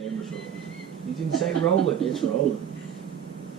Camera's rolling. You didn't say rolling. It's rolling.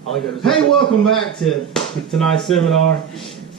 All you gotta Hey, welcome back to tonight's seminar.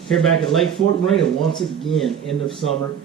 Here back at Lake Fork Marina once again, end of summer.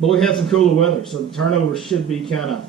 But we had some cooler weather, so the turnover should be kind of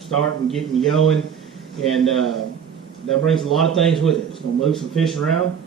starting, getting going. And that brings a lot of things with it. It's going to move some fish around.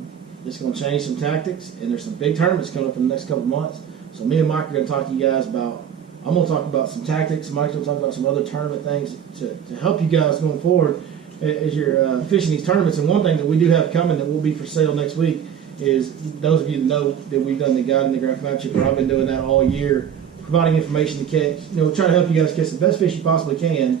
It's going to change some tactics. And there's some big tournaments coming up in the next couple of months. So me and Mike are going to talk to you guys about, I'm going to talk about some tactics. Mike's going to talk about some other tournament things to help you guys going forward as you're fishing these tournaments. And one thing that we do have coming that will be for sale next week is, those of you that know that we've done the guide and the graph map chip, I've been doing that all year, providing information to catch, trying to help you guys catch the best fish you possibly can.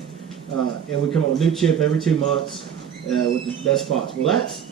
And we come up with a new chip every 2 months with the best spots. Well, that's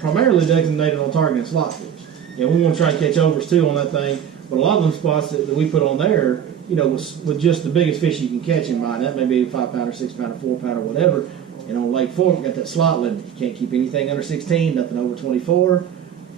primarily designated on targeting slot fish. Yeah, we want to try to catch overs too on that thing, but a lot of them spots that we put on there, with just the biggest fish you can catch in mind. That may be a 5-pounder, 6-pounder, 4-pounder, whatever. And on Lake Fork, got that slot limit. You can't keep anything under 16, nothing over 24.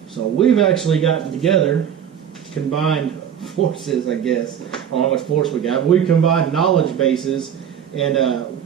So we've actually gotten together, combined forces, I guess. I don't know how much force we got, but we've combined knowledge bases, and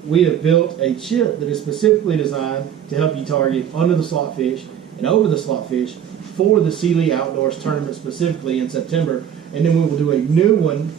we have built a chip that is specifically designed to help you target under the slot fish and over the slot fish for the Sealy Outdoors tournament specifically in September. And then we will do a new one.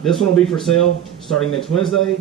This one will be for sale starting next Wednesday.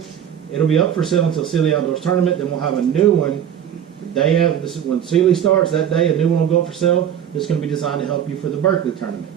It'll be up for sale until Sealy Outdoors tournament. Then we'll have a new one the day after. This is when Sealy starts. That day, a new one will go up for sale. It's going to be designed to help you for the Berkeley tournament.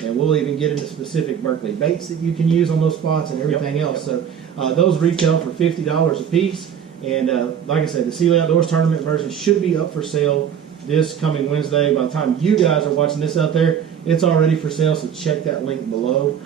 And we'll even get into specific Berkeley baits that you can use on those spots and everything else. So those retail for $50 a piece. And like I said, the Sealy Outdoors tournament version should be up for sale this coming Wednesday. By the time you guys are watching this out there, it's already for sale, so check that link below.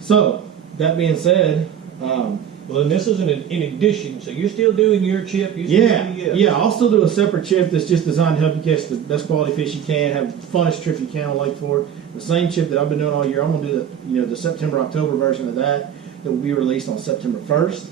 So, that being said... well, and this is in addition, so you're still doing your chip? Yeah, I'll still do a separate chip that's just designed to help you catch the best quality fish you can, have the funnest trip you can on Lake Fork. The same chip that I've been doing all year. I'm going to do the September-October version of that will be released on September 1st.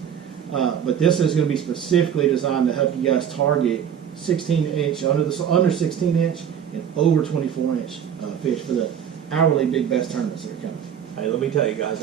But this is going to be specifically designed to help you guys target 16-inch, under 16-inch, and over 24-inch fish for the hourly big bass tournaments that are coming. Hey, let me tell you guys,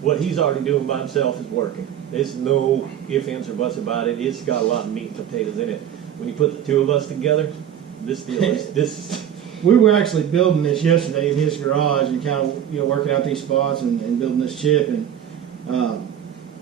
what he's already doing by himself is working. There's no ifs, ands, or buts about it. It's got a lot of meat and potatoes in it. When you put the two of us together, this deal is... We were actually building this yesterday in his garage and kind of working out these spots and building this chip, and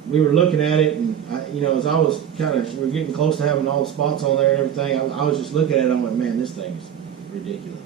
we were looking at it, and as I was we're getting close to having all the spots on there and everything, I was just looking at it. I'm like, man, this thing is ridiculous.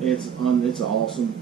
It's awesome.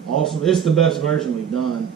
It's the best version we've done,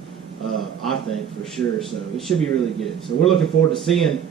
I think, for sure. So it should be really good. So we're looking forward to seeing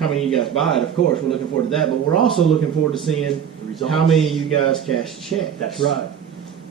how many of you guys buy it. Of course, we're looking forward to that, but we're also looking forward to seeing how many of you guys cash checks. That's right.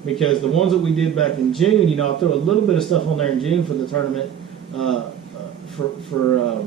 Because the ones that we did back in June, I threw a little bit of stuff on there in June for the tournament, for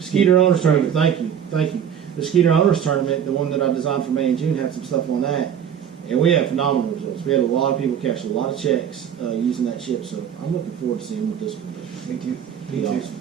Skeeter Owners Tournament. Thank you. The Skeeter Owners Tournament, the one that I designed for May and June, had some stuff on that, and we had phenomenal results. We had a lot of people cash a lot of checks using that chip, so I'm looking forward to seeing what this one does. Me too. Awesome.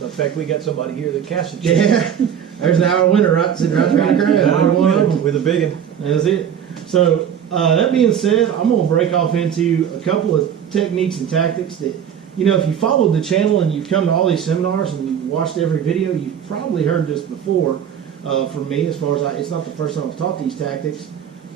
In fact, we got somebody here that casts a check. Yeah, there's an hour winner sitting right there in the crowd. With a big one. That's it. So that being said, I'm going to break off into a couple of techniques and tactics that, if you followed the channel and you've come to all these seminars and you've watched every video, you've probably heard this before from me. As far as it's not the first time I've taught these tactics,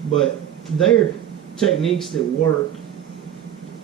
but they're techniques that work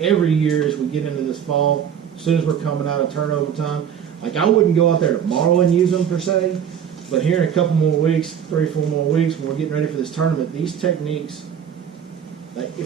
every year as we get into this fall. As soon as we're coming out of turnover time, like I wouldn't go out there tomorrow and use them per se, but here in a couple more weeks, 3 or 4 more weeks, when we're getting ready for this tournament, these techniques,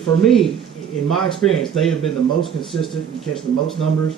for me, in my experience, they have been the most consistent. You catch the most numbers,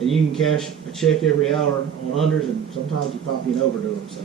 and you can cash a check every hour on unders, and sometimes you pop in over to them. So,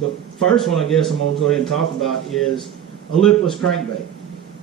the first one I guess I'm going to go ahead and talk about is a lipless crankbait.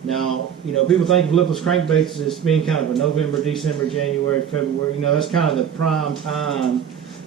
Now, people think of lipless crankbaits as being kind of a November, December, January, February. That's kind of the prime time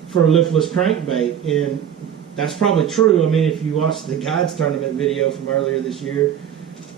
for a lipless crankbait, and that's probably true. I mean, if you watch the guides tournament video from earlier this year,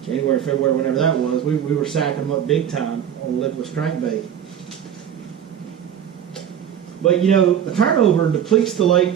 January, February, whenever that was, we were sacking them up big time on lipless crankbait. But the turnover depletes the lake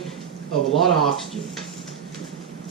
of a lot of oxygen.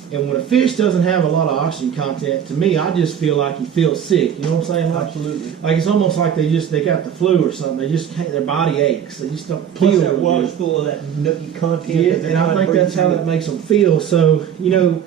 And when a fish doesn't have a lot of oxygen content, to me, I just feel like he feels sick. You know what I'm saying? Like, Absolutely. Like it's almost like they got the flu or something. They just can't, their body aches. They just don't Plus feel that real water's good. full of that nookie content. Yeah, that they're and I trying to think bring that's how to that makes them feel. So, you know,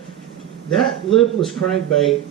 that lipless crankbait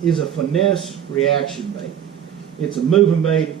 is a finesse reaction bait. It's a moving bait,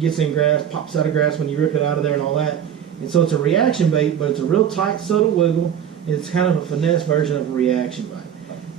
gets in grass, pops out of grass when you rip it out of there and all that. And so it's a reaction bait, but it's a real tight, subtle wiggle, and it's kind of a finesse version of a reaction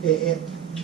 bait.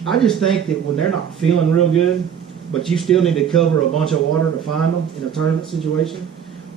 I just think that when they're not feeling real good, but you still need to cover a bunch of water to find them in a tournament situation,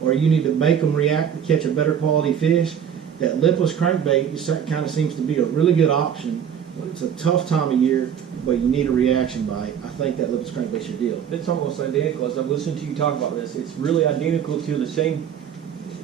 or you need to make them react to catch a better quality fish, that lipless crankbait just kind of seems to be a really good option when it's a tough time of year, but you need a reaction bite. I think that lipless crankbait's your deal. It's almost identical. As I've listened to you talk about this, it's really identical to the same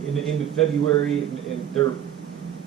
in February, and they're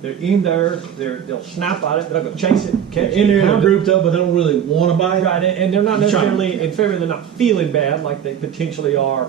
in there, they'll snap at it, they're not going to chase it, catch it. In there, they're pound it. grouped up, but they don't really want to bite. Right, and they're not You're trying- necessarily, in February, they're not feeling bad like they potentially are,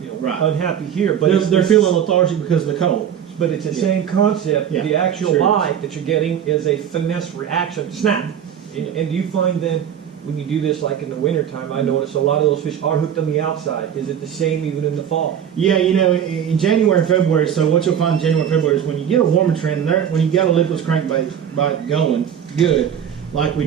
you know, Right. unhappy here. But They're feeling lethargic because of the cold. But it's the same concept. Yeah, The actual sure is. bite that you're getting is a finesse reaction, snap. And do you find then, when you do this like in the wintertime, I notice a lot of those fish are hooked on the outside. Is it the same even in the fall? Yeah, you know, in January and February, so what you'll find in January and February is when you get a warmer trend, when you got a lipless crankbait bite going good, like we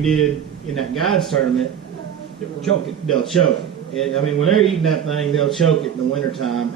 did in that guides tournament, Choking. they'll choke it. I mean, when they're eating that thing, they'll choke it in the wintertime.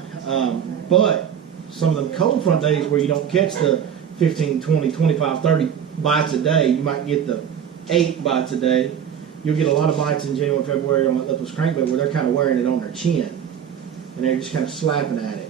But some of them cold front days where you don't catch the 15, 20, 25, 30 bites a day, you might get the 8 bites a day. You'll get a lot of bites in January, February on that lipless crankbait where they're kind of wearing it on their chin, and they're just kind of slapping at it.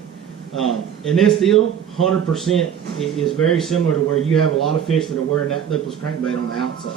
In this deal, 100% is very similar to where you have a lot of fish that are wearing that lipless crankbait on the outside.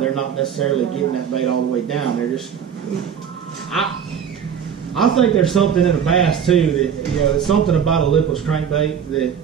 They're not necessarily getting that bait all the way down. They're just, I think there's something in a bass too that, you know, it's something about a lipless crankbait that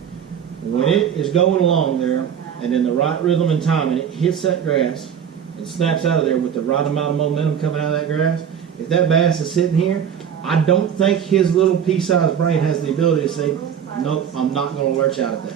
when it is going along there and in the right rhythm and time and it hits that grass, it snaps out of there with the right amount of momentum coming out of that grass. If that bass is sitting here, I don't think his little pea-sized brain has the ability to say, nope, I'm not going to lurch out at that.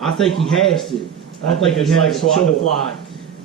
I think he has to. I don't think it's he like has a swatting a choice. fly.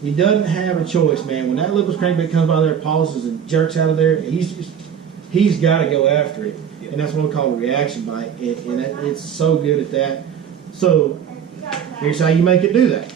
He doesn't have a choice, man. When that lipless crankbait comes by there, pauses and jerks out of there, he's got to go after it. And that's what we call a reaction bite. And it's so good at that. So here's how you make it do that.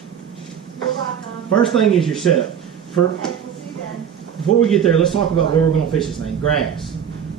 First thing is your setup. Before we get there, let's talk about where we're going to fish this thing. Grass.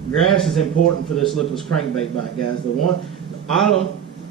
Grass is important for this lipless crankbait bite, guys.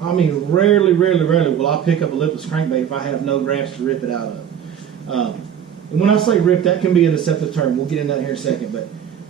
Rarely will I pick up a lipless crankbait if I have no grass to rip it out of. And when I say rip, that can be a deceptive term. We'll get into that here in a second. But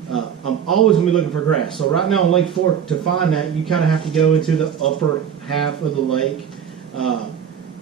I'm always going to be looking for grass. So right now on Lake Fork, to find that, you kind of have to go into the upper half of the lake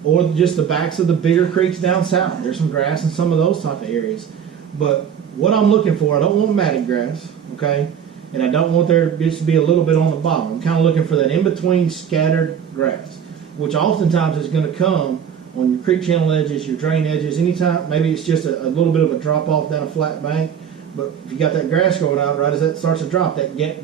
or just the backs of the bigger creeks down south. There's some grass in some of those type of areas. But what I'm looking for, I don't want matted grass, okay? And I don't want there just to be a little bit on the bottom. I'm kind of looking for that in-between scattered grass, which oftentimes is going to come on your creek channel edges, your drain edges, anytime. Maybe it's just a little bit of a drop-off down a flat bank. But if you got that grass growing out, right as that starts to drop, that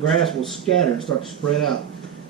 grass will scatter and start to spread out.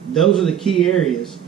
Those are the key areas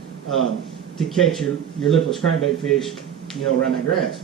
to catch your lipless crankbait fish, you know, around that grass.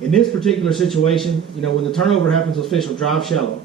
In this particular situation, you know, when the turnover happens, those fish will drive shallow.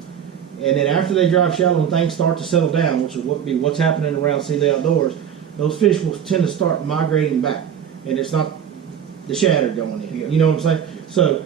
And then after they drive shallow and things start to settle down, which is what's happening around Sealy Outdoors, those fish will tend to start migrating back. And it's not the shatter going in. You know what I'm saying? So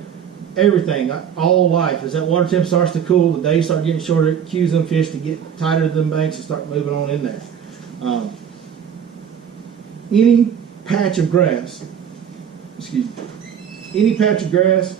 everything, all life, as that water temp starts to cool, the days start getting shorter, it cues them fish to get tighter to them banks and start moving on in there. Any patch of grass, any patch of grass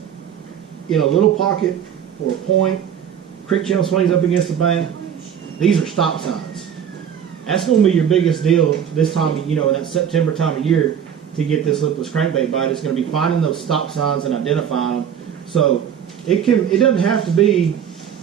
in a little pocket or a point, creek channel swings up against the bank, these are stop signs. That's going to be your biggest deal this time, you know, in that September time of year to get this lipless crankbait bite. It's going to be finding those stop signs and identifying them. So it doesn't have to be,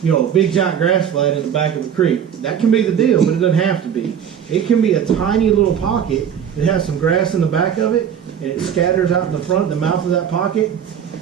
you know, a big giant grass flat in the back of the creek. That can be the deal, but it doesn't have to be. It can be a tiny little pocket that has some grass in the back of it, and it scatters out in the front, the mouth of that pocket,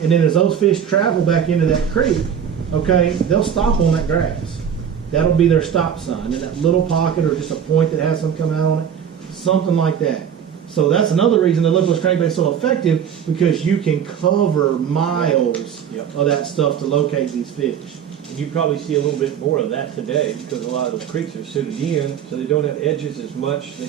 and then as those fish travel back into that creek, okay, they'll stop on that grass. That'll be their stop sign in that little pocket or just a point that has some coming out on it, something like that. So that's another reason the lipless crankbait is so effective, because you can cover miles Yep. of that stuff to locate these fish. And you probably see a little bit more of that today because a lot of those creeks are suited in, so they don't have edges as much. They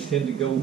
tend to go.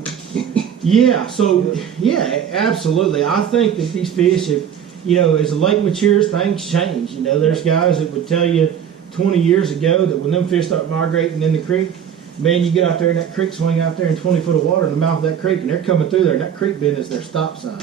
Yeah, so, yeah, absolutely. I think that these fish, if, as the lake matures, things change. There's guys that would tell you 20 years ago that when them fish start migrating in the creek, man, you get out there in that creek swing out there in 20 foot of water in the mouth of that creek, and they're coming through there, and that creek bend is their stop sign.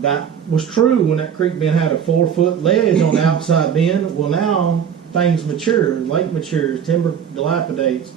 That was true when that creek bend had a 4-foot ledge on the outside bend. Well, now things mature, lake matures, timber dilapidates.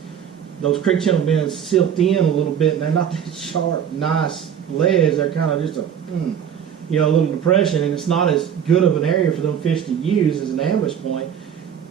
Those creek channel bends silt in a little bit, and they're not that sharp, nice ledge. They're kind of just a little depression, and it's not as good of an area for them fish to use as an ambush point.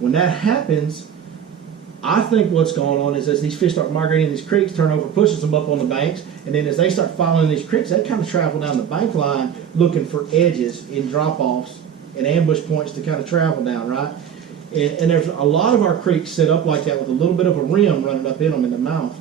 When that happens, I think what's going on is as these fish start migrating in these creeks, turnover pushes them up on the banks, and then as they start following these creeks, they kind of travel down the bank line looking for edges in drop-offs and ambush points to kind of travel down, right? And there's a lot of our creeks set up like that with a little bit of a rim running up in them in the mouth.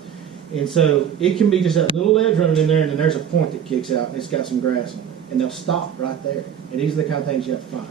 And so it can be just that little ledge running in there, and then there's a point that kicks out, and it's got some grass on it. And they'll stop right there. And these are the kind of things you have to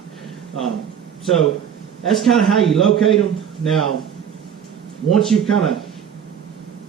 find. So that's kind of how you locate them. Now, once you've kind of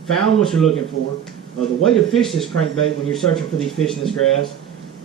found what you're looking for, the way to fish this crankbait when you're searching for these fish in this grass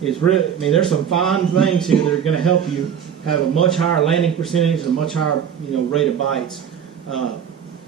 is really, there's some fine things here that are going to help you have a much higher landing percentage and a much higher, rate of bites. The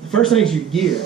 first thing is your gear.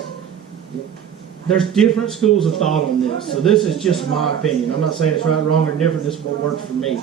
There's different schools of thought on this, so this is just my opinion. I'm not saying it's right, wrong, or different. This is what works for me.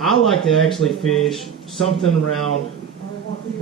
I like to actually fish something around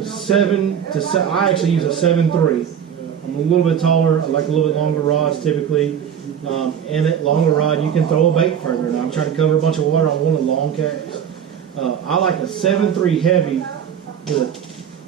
7 to 7. I actually use a 7.3. I'm a little bit taller. I like a little bit longer rods typically. And at longer rod, you can throw a bait further. Now I'm trying to cover a bunch of water on one of the long casts. I like a 7.3 heavy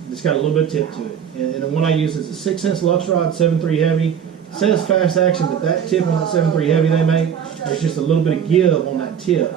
that's got a little bit of tip to it. And the one I use is a 6-inch Lux rod, 7.3 heavy. It says fast action, but that tip on that 7.3 heavy they make, there's just a little bit of give on that tip.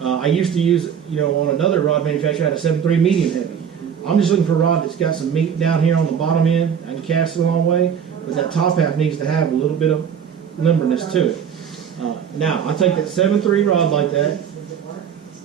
I used to use, on another rod manufacturer, I had a 7.3 medium heavy. I'm just looking for a rod that's got some meat down here on the bottom end. I can cast it a long way, but that top half needs to have a little bit of limberness to it. Now, I take that 7.3 rod like that.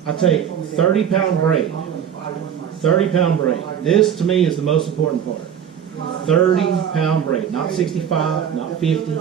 I take 30-pound braid. 30-pound braid. This, to me, is the most important part. 30-pound braid. Not 65, not 50.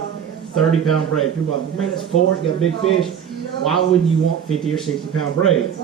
30-pound braid. People are like, man, it's Fork, got big fish. Why wouldn't you want 50 or 60-pound braid?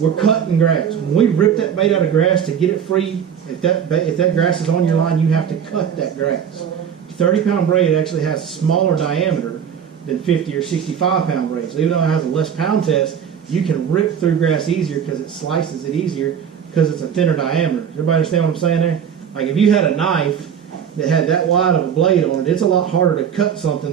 We're cutting grass. When we rip that bait out of grass to get it free, if that grass is on your line, you have to cut that grass. 30-pound braid actually has a smaller diameter than 50 or 65-pound braid. So even though it has a less pound test, you can rip through grass easier because it slices it easier because it's a thinner diameter. Everybody understand what I'm saying there? Like if you had a knife that had that wide of a blade on it, it's a lot harder to cut something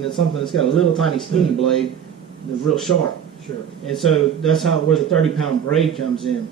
than something that's got a little tiny skinny blade that's real sharp. Sure. And so that's where the 30-pound braid comes in.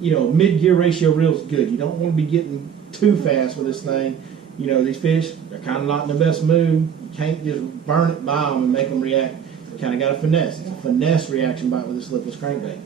Mid-gear ratio reel is good. You don't want to be getting too fast with this thing. These fish, they're kind of not in the best mood. You can't just burn it by them and make them react. You kind of got to finesse. It's a finesse reaction bite with this lipless crankbait.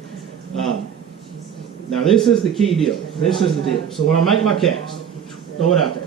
Now this is the key deal. This is the deal. So when I make my cast, throw it out there.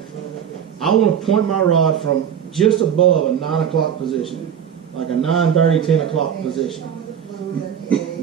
I want to point my rod from just above a 9 o'clock position, like a 9:30, 10 o'clock position.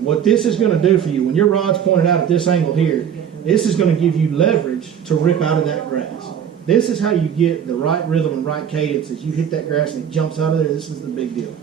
What this is going to do for you, when your rod's pointed out at this angle here, this is going to give you leverage to rip out of that grass. This is how you get the right rhythm and right cadence. As you hit that grass and it jumps out of there, this is the big deal.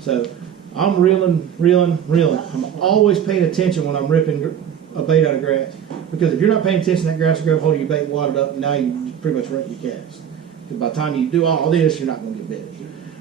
So I'm reeling. I'm always paying attention when I'm ripping a bait out of grass. Because if you're not paying attention, that grass will grab hold of your bait, wad it up, and now you pretty much wreck your cast. Because by the time you do all this, you're not going to get bit.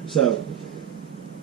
So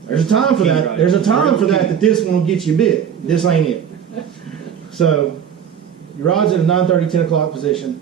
there's a time for that. There's a time for that this one will get you bit. This ain't it. So your rod's at a 9:30, 10 o'clock position.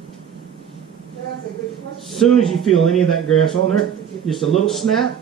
As soon as you feel any of that grass on there, just a little snap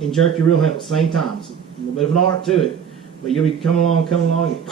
and jerk your reel handle at the same time. It's a little bit of an art to it, but you'll be coming along, and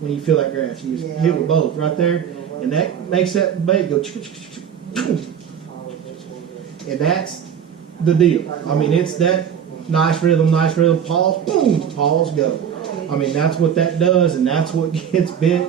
when you feel that grass, you just hit with both right there, and that makes that bait go, and that's the deal. It's that nice rhythm, pause, boom, pause, go. That's what that does, and that's what gets bit.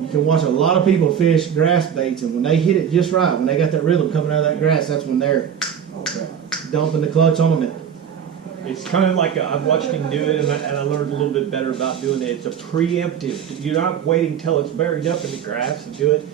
You can watch a lot of people fish grass baits, and when they hit it just right, when they got that rhythm coming out of that grass, that's when they're dumping the clutch on them. It's kind of like I've watched him do it, and I learned a little bit better about doing it. It's a preemptive. You're not waiting till it's buried up in the grass to do it.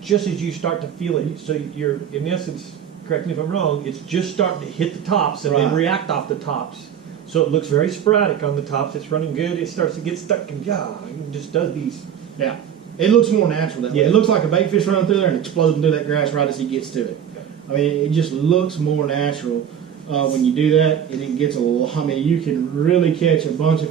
Just as you start to feel it, so you're, in essence, correct me if I'm wrong, it's just starting to hit the tops and then react off the tops. So it looks very sporadic on the tops. It's running good. It starts to get stuck and it just does these. Yeah. It looks more natural that way. It looks like a bait fish running through there and exploding through that grass right as he gets to it. I mean, it just looks more natural when you do that, and it gets a little, I mean, you can really catch a bunch of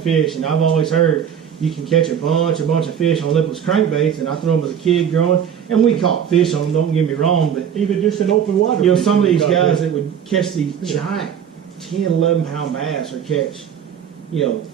fish, and I've always heard you can catch a bunch of fish on lipless crankbaits, and I threw them as a kid growing, and we caught fish on them, don't get me wrong, but even just in open water. You know, some of these guys that would catch these giant 10, 11 pound bass or catch,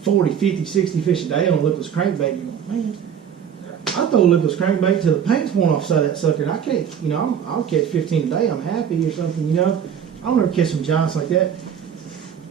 40, 50, 60 fish a day on a lipless crankbait, you go, man, I throw a lipless crankbait till the paint's worn off side of that sucker, and I can't, I'll catch 15 a day, I'm happy or something, I don't ever catch some giants like that.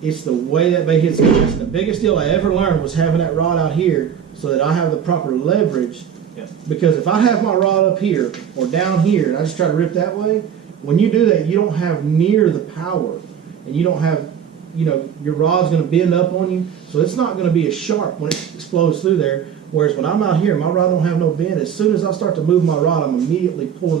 It's the way that bait hits the grass. And the biggest deal I ever learned was having that rod out here so that I have the proper leverage. Yeah. Because if I have my rod up here or down here and I just try to rip that way, when you do that, you don't have near the power. And you don't have, your rod's going to bend up on you. So it's not going to be as sharp when it explodes through there. Whereas when I'm out here, my rod don't have no bend. As soon as I start to move my rod, I'm immediately pulling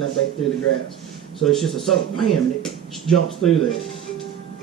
that bait through the grass. So it's just a subtle wham, and it jumps through there.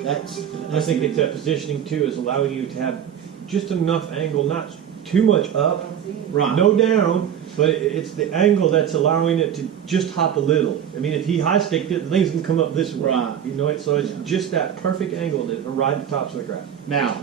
I think it's that positioning too is allowing you to have just enough angle, not too much up, no down, but it's the angle that's allowing it to just hop a little. I mean, if he high sticked it, the thing's gonna come up this way. Right. So it's just that perfect angle to ride the tops of the grass. Now,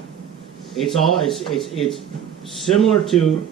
it's similar to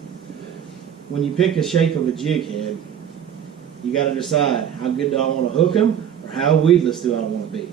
when you pick a shape of a jig head. You got to decide how good do I want to hook them or how weedless do I want to be.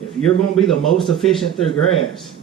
If you're going to be the most efficient through grass,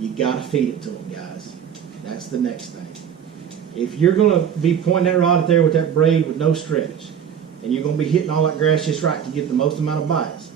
you got to feed it to them, guys. That's the next thing. If you're going to be pointing that rod up there with that braid with no stretch, and you're going to be hitting all that grass just right to get the most amount of bites,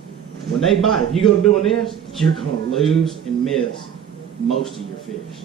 when they bite, if you go doing this, you're going to lose and miss most of your fish.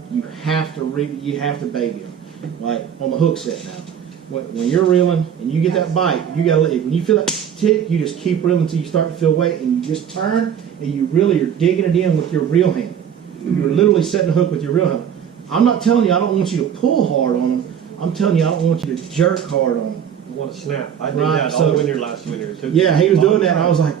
You have to baby them, like on the hook set now. When you're reeling and you get that bite, you gotta when you feel that tick, you just keep reeling until you start to feel weight, and you just turn and you really are digging it in with your reel handle. You're literally setting the hook with your reel handle. I'm not telling you I don't want you to pull hard on them. I'm telling you I don't want you to jerk hard on them. You want to snap. I did that all winter last winter. He was doing that, and I was like,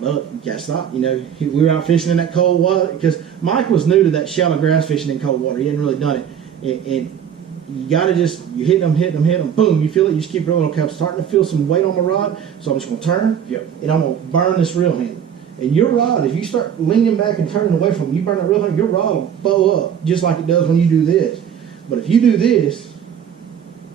look, you gotta stop. We were out fishing in that cold water because Mike was new to that shallow grass fishing in cold water. He hadn't really done it, and you gotta you hit them, boom, you feel it, you just keep rolling. Okay, I'm starting to feel some weight on my rod, so I'm just gonna turn, and I'm gonna burn this reel handle. And your rod, if you start leaning back and turning away from it, you burn that reel handle, your rod will bow up, just like it does when you do this. But if you do this,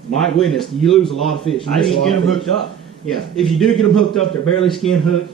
my witness, you lose a lot of fish. I didn't get them hooked up. Yeah, if you do get them hooked up, they're barely skin hooked,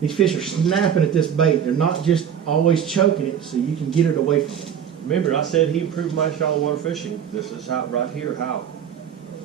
These fish are snapping at this bait. They're not just always choking it, so you can get it away from them. Remember, I said he improved my shallow water fishing. This is how, right here, how.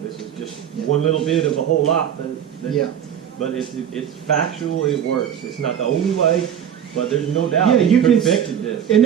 This is just one little bit of a whole lot. But it's factual, it works. It's not the only way, but there's no doubt he perfected this. And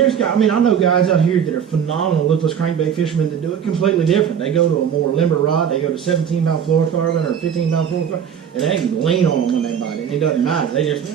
I know guys out here that are phenomenal lipless crankbait fishermen that do it completely different. They go to a more limber rod, they go to 17-pound fluorocarbon or 15-pound fluorocarbon, and they can lean on them when they bite it. And it doesn't matter. They just,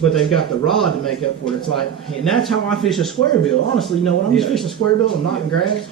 but they've got the rod to make up for it. It's like, and that's how I fish a square bill. Honestly, when I'm just fishing a square bill and not in grass,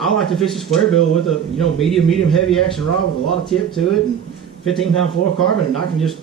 I like to fish a square bill with a medium heavy action rod with a lot of tip to it and 15-pound fluorocarbon, and I can just,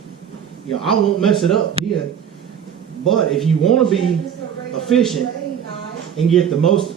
I won't mess it up. But if you want to be efficient and get the most,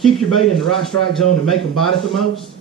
keep your bait in the right strike zone and make them bite it the most,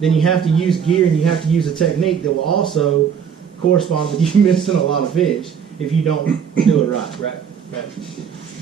then you have to use gear and you have to use a technique that will also correspond with you missing a lot of fish if you don't do it right. Right.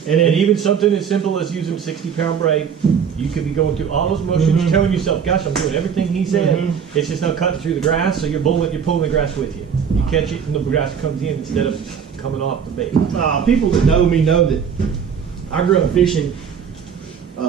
And even something as simple as using 60-pound braid, you could be going through all those motions, telling yourself, gosh, I'm doing everything he said. It's just not cutting through the grass, so you're pulling the grass with you. You catch it and the grass comes in instead of coming off the bait. People that know me know that I grew up fishing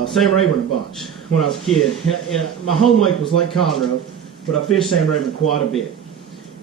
Sam Rayburn a bunch when I was a kid. And my home lake was Lake Conroe, but I fished Sam Rayburn quite a bit.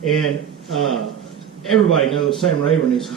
And everybody knows Sam Rayburn it's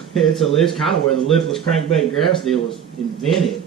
kind of where the lipless crankbait grass deal was invented.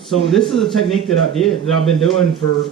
So this is a technique that I've been doing for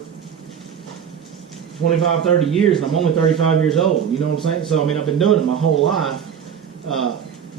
25, 30 years, and I'm only 35 years old. You know what I'm saying? So I've been doing it my whole life.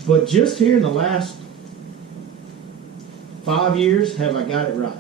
But just here in the last 5 years, have I got it right?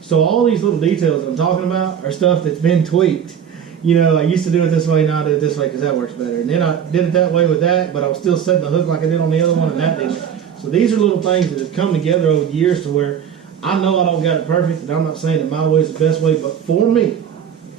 So all these little details that I'm talking about are stuff that's been tweaked. You know, I used to do it this way, now I do it this way because that works better. And then I did it that way with that, but I was still setting the hook like I did on the other one, and that didn't. So these are little things that have come together over the years to where I know I don't got it perfect, and I'm not saying that my way is the best way, but for me,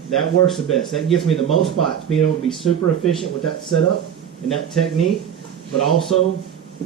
that works the best. That gives me the most bites, being able to be super efficient with that setup and that technique, but also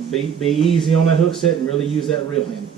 be easy on that hook set and really use that reel handle.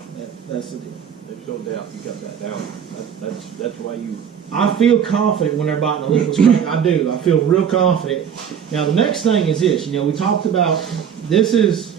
That's the deal. There's no doubt you got that down. That's why you. I feel confident when they're biting a lipless crank. I do. I feel real confident. Now, the next thing is this. You know, we talked about, this is,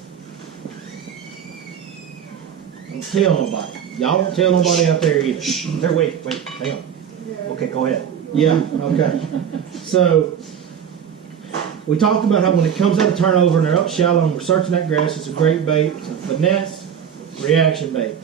don't tell nobody. Y'all won't tell nobody out there either. There, wait, hang on. Okay, go ahead. Yeah, okay. So, we talked about how when it comes out of turnover and they're up shallow and we're searching that grass, it's a great bait. It's a finesse reaction bait.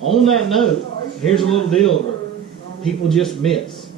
On that note, here's a little deal that people just miss.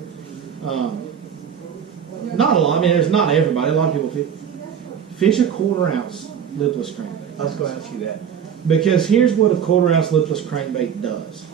Not a lot. I mean, there's not everybody. A lot of people fish a 1/4 ounce lipless crankbait. I was going to ask you that. Because here's what a 1/4 ounce lipless crankbait does.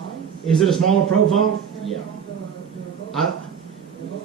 Is it a smaller profile? Yeah.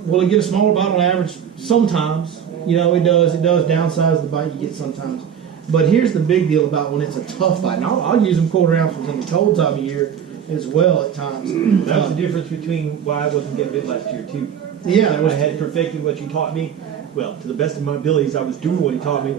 Will it get a smaller bite on average? Sometimes. You know, it does. It does downsize the bite you get sometimes. But here's the big deal about when it's a tough bite. And I'll use them 1/4 ounces in the cold time of year as well at times. That's the difference between why I wasn't getting bit last year, too. Yeah. I had perfected what you taught me. Well, to the best of my abilities, I was doing what he taught me,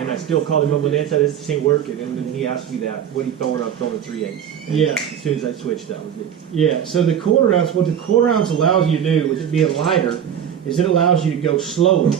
and I still called him up and said, "This ain't working." And then he asked me that, "What are you throwing?" I'm throwing a 3/8. Yeah. As soon as I switched, that was it. Yeah. So the 1/4 ounce, what the 1/4 ounce allows you to do, with it being lighter, is it allows you to go slower.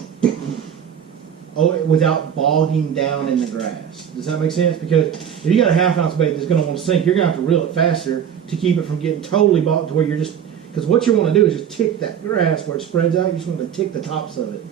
Without bogging down in the grass. Does that make sense? Because if you got a 1/2 ounce bait that's going to want to sink, you're going to have to reel it faster to keep it from getting totally bogged to where you're just, because what you want to do is just tick that grass where it spreads out. You just want to tick the tops of it.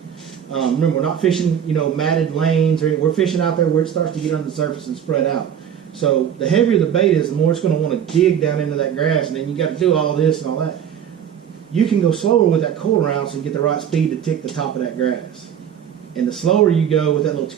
Remember, we're not fishing, you know, matted lanes, or we're fishing out there where it starts to get under the surface and spread out. So the heavier the bait is, the more it's going to want to dig down into that grass, and then you got to do all this and all that. You can go slower with that 1/4 ounce and get the right speed to tick the top of that grass. And the slower you go with that little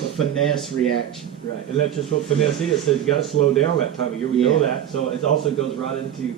the finesse reaction. Right, and that's just what finesse is. So you got to slow down that time of year. We know that. So it also goes right into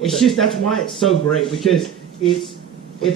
it's just, that's why it's so great, because it's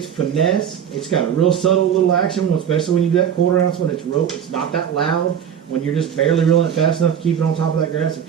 finesse. It's got a real subtle little action, especially when you do that 1/4 ounce when it's real. It's not that loud when you're just barely reeling it fast enough to keep it on top of that grass.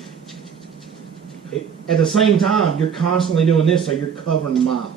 At the same time, you're constantly doing this, so you're covering miles.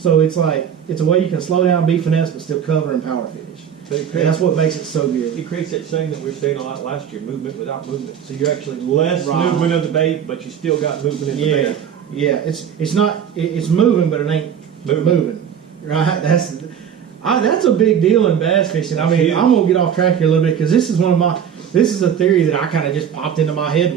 So it's like, it's a way you can slow down, be finesse, but still cover and power finish. And that's what makes it so good. It creates that saying that we were saying a lot last year, movement without movement. So you're actually less movement of the bait, but you still got movement in the bait. Yeah, it's moving, but it ain't moving. Right? That's a big deal in bass fishing. I mean, I'm gonna get off track here a little bit, because this is a theory that I kind of just popped into my head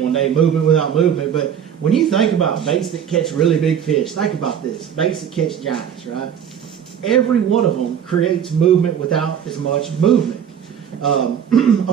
one day, movement without movement. But when you think about baits that catch really big fish, think about this: baits that catch giants, right? Every one of them creates movement without as much movement. A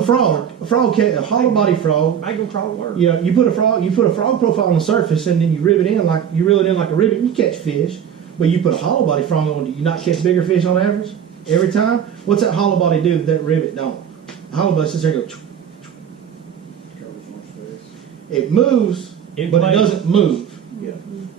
hollow body frog. I can crawl work. You know, you put a frog profile on the surface, and then you reel it in like a rivet, and you catch fish. But you put a hollow body frog on, do you not catch bigger fish on average every time? What's that hollow body do that rivet don't? The hollow body sits there and goes. It moves, but it doesn't move. Yeah.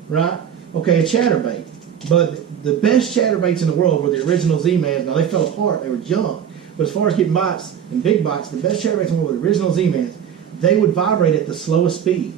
Right? Okay, a chatterbait. But the best chatterbaits in the world were the original Z-Mans. Now, they fell apart. They were junk. But as far as getting bites and big bites, the best chatterbaits in the world were the original Z-Mans. They would vibrate at the slowest speed.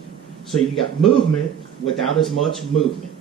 So you got movement without as much movement.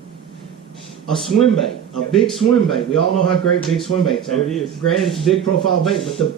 A swim bait, a big swim bait. We all know how great big swim baits are. There it is. Granted, it's a big profile bait, but the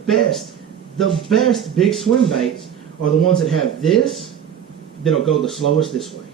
best big swim baits are the ones that have this, that'll go the slowest this way.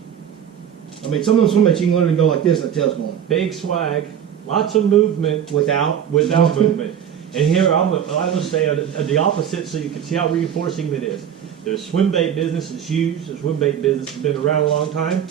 I mean, some of them swim baits, you can literally go like this and the tail's going. Big swag, lots of movement Without movement. And here I will say the opposite, so you can see how reinforcing it is. The swim bait business is huge. The swim bait business has been around a long time.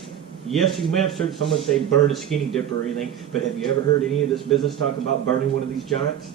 Yes, you may have heard someone say burn a skinny dipper or anything, but have you ever heard any of this business talk about burning one of these giants?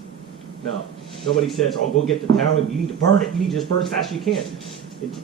No. Nobody says, "Oh, go get the talon. You need to burn it. You need to just burn as fast as you can."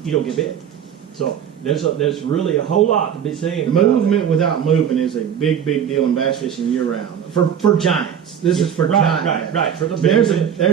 You don't get bit. So there's really a whole lot to be saying. Movement without moving is a big deal in bass fishing year round. For giants. This is for giants. Right. For the there's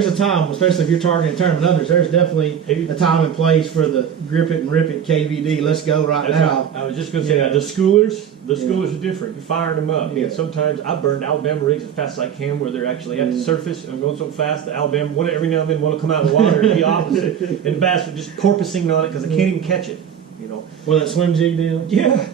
a time, especially if you're targeting tournament others, there's definitely a time and place for the grip it and rip it KVD. Let's go right now. I was just going to say that. The schoolers are different. You're firing them up. Yeah. And sometimes I burned Alabama rigs as fast as I can where they're actually at the surface and I'm going so fast that Alabama, every now and then, want to come out of the water and be opposite. And the bass are just porpoising on it because I can't even catch it. You know. Well, that swim jig deal? Yeah.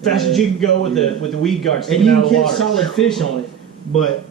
Fast as you can go with the weed guard And sticking you out of can the catch water. solid fish on it, but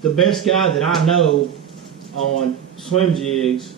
the best guy that I know on swim jigs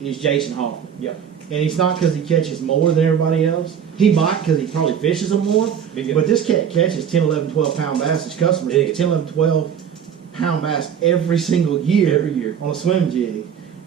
is Jason Hoffman. Yeah. And it's not because he catches more than everybody else. He might because he probably fishes them more. But this cat catches 10, 11, 12 pound bass. His customers get 10, 11, 12 pound bass every single year. Every year. On a swim jig.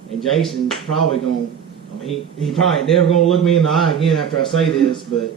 And Jason's probably going, he probably never going to look me in the eye again after I say this, but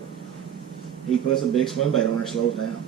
he puts a big swim bait on there and slows down.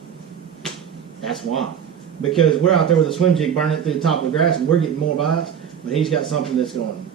That's why. Because we're out there with a swim jig burning it through the top of the grass and we're getting more bites, but he's got something that's going,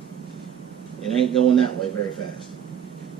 it ain't going that way very fast.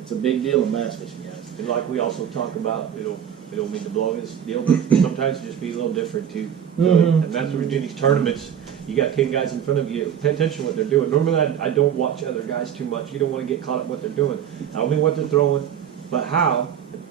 It's a big deal in bass fishing, guys. And like we also talk about, we don't mean to blow this deal, but sometimes it just be a little different too. Mhm. And that's what we do in these tournaments. You got 10 guys in front of you. Pay attention to what they're doing. Normally, I don't watch other guys too much. You don't want to get caught up in what they're doing. I don't mean what they're throwing, but how,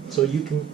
so you can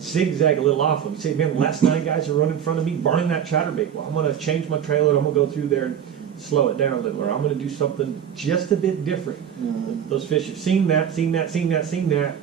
zigzag a little off them. You say, man, the last 9 guys are running in front of me, burning that chatterbait. Well, I'm going to change my trailer. I'm going to go through there and slow it down a little, or I'm going to do something just a bit different. Mhm. Those fish have seen that.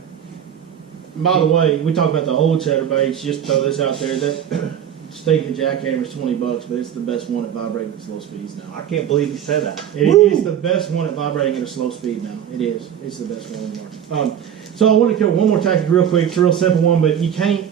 By the way, we talk about the old chatterbaits. Just throw this out there. That steak and jackhammer is $20, but it's the best one at vibrating at slow speeds now. I can't believe he said that. It is the best one at vibrating at a slow speed now. It is. It's the best one in the market. So I want to cover one more tactic real quick. It's a real simple one, but you can't.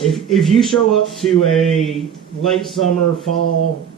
If you show up to a late summer, fall,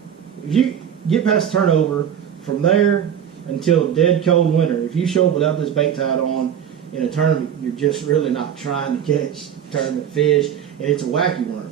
if you get past turnover from there until dead cold winter, if you show up without this bait tied on in a tournament, you're just really not trying to catch tournament fish, and it's a wacky worm.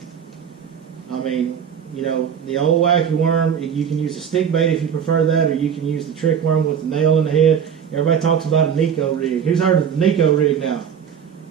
I mean, you know, the old wacky worm, you can use a stick bait if you prefer that, or you can use the trick worm with the nail in the head. Everybody talks about a Nico rig. Who's heard of the Nico rig now?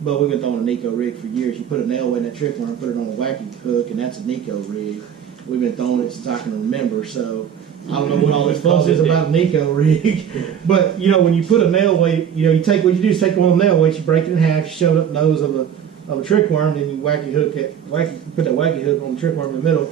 But we've been throwing a Nico rig for years. You put a nail in that trick worm, put it on a wacky hook, and that's a Nico rig. We've been throwing it since I can remember, so I don't know what all this fuss is about a Nico rig. But, you know, when you put a nail weight, you know, what you do is take one of the nail weights, you break it in half, you shove it up the nose of a trick worm, then you put that wacky hook on the trick worm in the middle,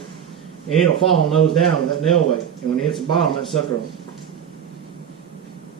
and it'll fall nose down with that nail weight. And when it hits the bottom, that sucker will.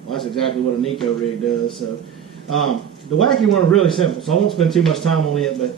Well, that's exactly what a Nico rig does. So the wacky worm is really simple, so I won't spend too much time on it, but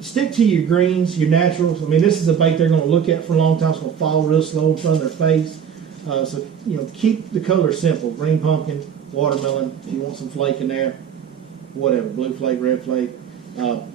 stick to your greens, your naturals. I mean, this is a bait they're going to look at for a long time. It's going to fall real slow in front of their face. So, you know, keep the color simple. Green pumpkin, watermelon, if you want some flake in there, whatever, blue flake, red flake.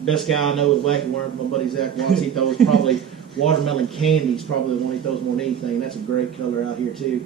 Best guy I know with wacky worms, my buddy Zach Watts, he throws probably watermelon candy is probably the one he throws more than anything. That's a great color out here, too.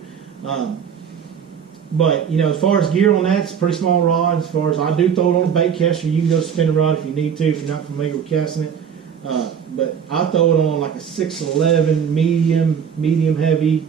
But, you know, as far as gear on that, it's a pretty small rod. As far as I do throw it on a bait caster, you can go spin a rod if you need to, if you're not familiar with casting it. But I throw it on like a 6'11" medium heavy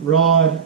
rod,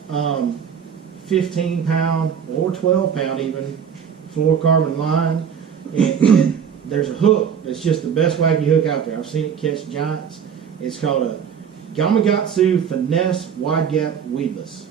15 pound or 12 pound even fluorocarbon line. And there's a hook that's just the best wacky hook out there. I've seen it catch giants. It's called a Gamakatsu Finesse Wide Gap Weedless.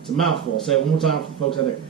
It's a mouthful. I'll say it one more time for the folks out there.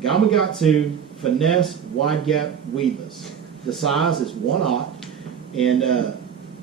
Gamakatsu Finesse Wide Gap Weedless. The size is 1/0, and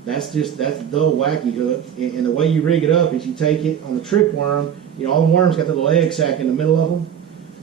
that's the wacky hook. And the way you rig it up is you take it on the trick worm. You know, all the worms got the little egg sac in the middle of them.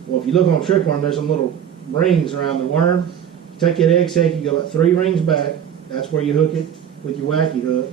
Well, if you look on a trick worm, there's some little rings around the worm. You take that egg sac, you go about 3 rings back. That's where you hook it with your wacky hook.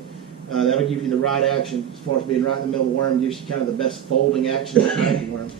That'll give you the right action as far as being right in the middle of the worm. Gives you kind of the best folding action of the wacky worm.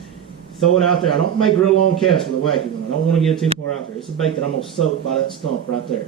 Throw it out there. I don't make real long casts with a wacky one. I don't want to get too far out there. It's a bait that I'm going to soak by that stump right there.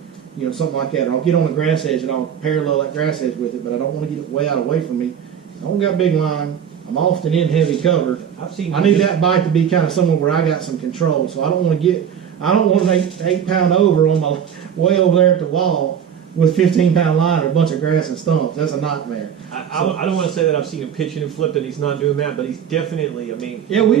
You know, something like that. Or I'll get on the grass edge and I'll parallel that grass edge with it, but I don't want to get it way out away from me. I don't got big line. I'm often in heavy cover. I need that bite to be kind of somewhere where I got some control. So I don't want an 8 pound over on my way over there at the wall. with 15-pound line or a bunch of grass and stumps. That's a nightmare. I don't want to say that I've seen him pitching and flipping. He's not doing that, but he's definitely. I mean, Yeah, we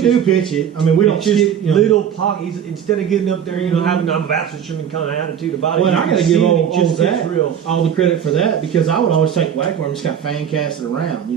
do pitch it. I mean, we don't just skip, you know. little pocket. He's instead of getting up there, having I'm a bass fisherman kind of attitude about it. Well, and I got to give old just Zach gets real. all the credit for that, because I would always take whack worm, just kind of fan cast it around,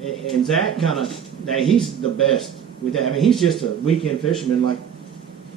And Zach he's the best with that. I mean, he's just a weekend fisherman like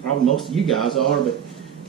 probably most of you guys are, but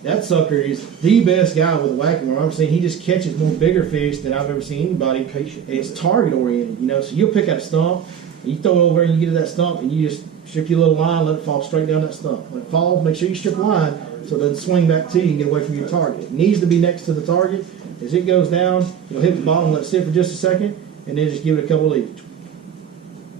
that sucker is the best guy with a whacking worm I've ever seen. He just catches more bigger fish than I've ever seen anybody. Patient. And it's target oriented, So you'll pick out a stump, and you throw it over and you get to that stump, and you just strip your little line, let it fall straight down that stump. When it falls, make sure you strip the line so it doesn't swing back to you and get away from your target. It needs to be next to the target. As it goes down, you'll hit the bottom, let it sit for just a second, and then just give it a couple of leaves.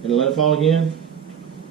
And let it fall again.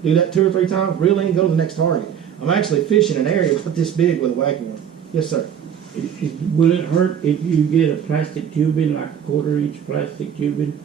Do that 2 or 3 times, reel in, go to the next target. I'm actually fishing an area about this big with a whacking worm. Yes, sir. Will it hurt if you get a plastic tubing, like a 1/4-inch plastic tubing?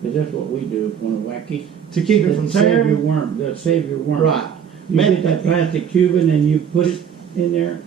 Because that's what we do on a wacky. To keep it from Save your tearing? worm. That'll save your worm. Right. You get that plastic tubing and you put it in there.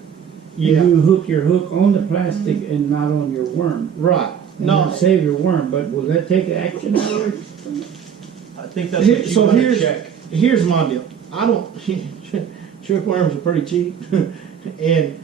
Yeah. And you hook your hook on the plastic and not on your worm. Right. And No. that'll save your worm. But will that take action out of it? I think that's what you want to check. Here's my deal. I don't. Trick worms are pretty cheap, and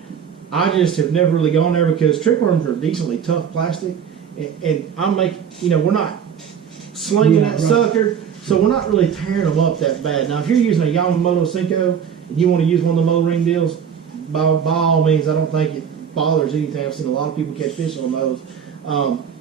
I just have never really gone there because trick worms are decently tough plastic, and I'm we're not slinging that sucker, so we're not really tearing them up that bad. Now, if you're using a Yamamoto Senko and you want to use one of the Mo ring deals, by all means, I don't think it bothers anything. I've seen a lot of people catch fish on those.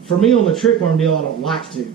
For me, on the trick worm deal, I don't like to.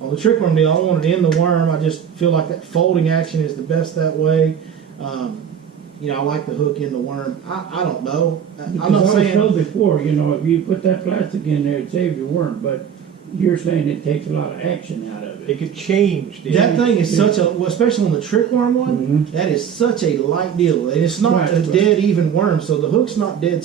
On the trick worm deal, I want it in the worm. I just feel like that folding action is the best that way. I like the hook in the worm. I don't know. I'm not Because I was saying. told before, if you put that plastic in there, it saves your worm. But you're saying it takes a lot of action out of it. It could change. That thing is such a, especially on the trick worm one, Mhm. that is such a light deal. And it's not Right, a right. dead even worm, so the hook's not dead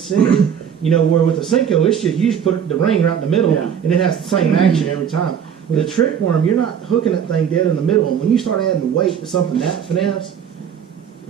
center. Where with the Senko, it's just, you just put the ring right in the middle, Yeah. and it has the same action every time. With a trick worm, you're not hooking that thing dead in the middle. And when you start adding weight to something that finesse,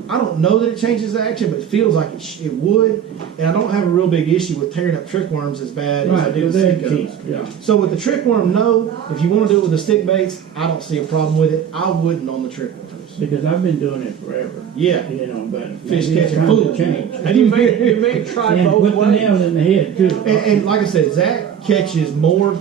I don't know that it changes the action, but it feels like it would. And I don't have a real big issue with tearing up trick worms as bad as I Right, do with but they're Senko. cheap, yeah. So with the trick worm, no. If you want to do it with the stick baits, I don't see a problem with it. I wouldn't on the trick worms. Because I've been doing it forever. Yeah. But Fish maybe it's catching time to food. change. And you may try And both put the nail ways. in the head too. And like I said, Zach catches more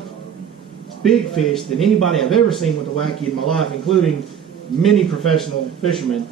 big fish than anybody I've ever seen with the wacky in my life, including many professional fishermen.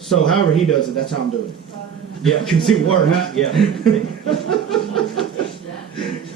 So however he does it, that's how I'm doing it. Yeah. Because it works. Yeah.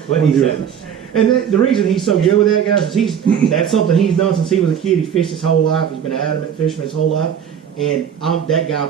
What he said. And the reason he's so good with that, guys, is that's something he's done since he was a kid. He fished his whole life. He's been an adamant fisherman his whole life. And that guy,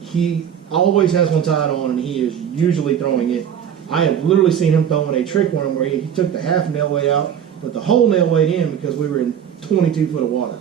he always has one tied on, and he is usually throwing it. I have literally seen him throwing a trick worm where he took the half nail weight out, put the whole nail weight in because we were in 22 foot of water.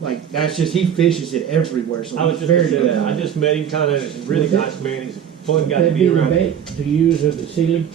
Like, that's just, he fishes it everywhere. So I was he's just going very to say good. that. I just met him, kind of a really nice man. He's a fun guy to That'd be be the around. bait to use of the ceiling.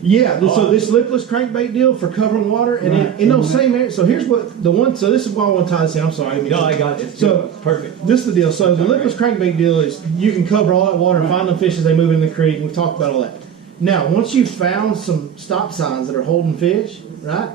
Yeah, so this lipless crankbait deal for covering water, and Right. in those same areas. So here's what the one. So this is why I want to tie this in. I'm sorry. No, I got it. So Perfect. this is the deal. So the lipless crankbait deal is you can cover all that water and find them fish as they move in the creek. And we talked about all that. Now, once you've found some stop signs that are holding fish, right?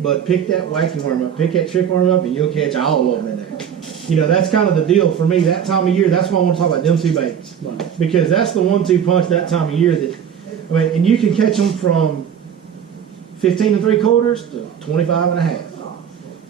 But pick that wacky worm up, pick that trick worm up, and you'll catch all of them in there. That's kind of the deal for me that time of year. That's why I want to talk about them two baits, because that's the 1-2 punch that time of year that, and you can catch them from 15 3/4 to 25 1/2.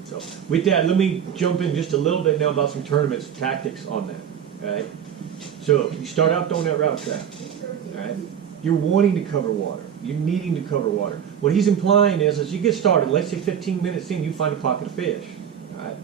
So with that, let me jump in just a little bit now about some tournaments tactics on that. All right. So you start out throwing that route trap. All right. You're wanting to cover water. You're needing to cover water. What he's implying is, as you get started, let's say 15 minutes in, you find a pocket of fish. All right.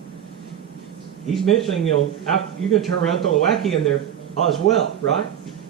He's mentioning, after, you're going to turn around and throw a wacky in there as well, right?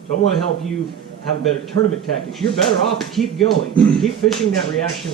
So I want to help you have a better tournament tactics. You're better off to keep going, keep fishing that reaction.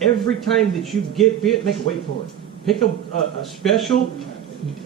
Every time that you get bit, make a waypoint. Pick a special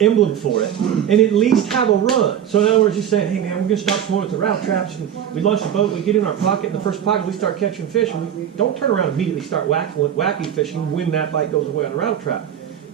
emblem for it, and at least have a run. So in other words, you're saying, hey man, we're going to start swimming with the route traps, and we launch the boat, we get in our pocket, in the first pocket we start catching fish, and we don't turn around and immediately start wacky fishing when that bite goes away on the route trap.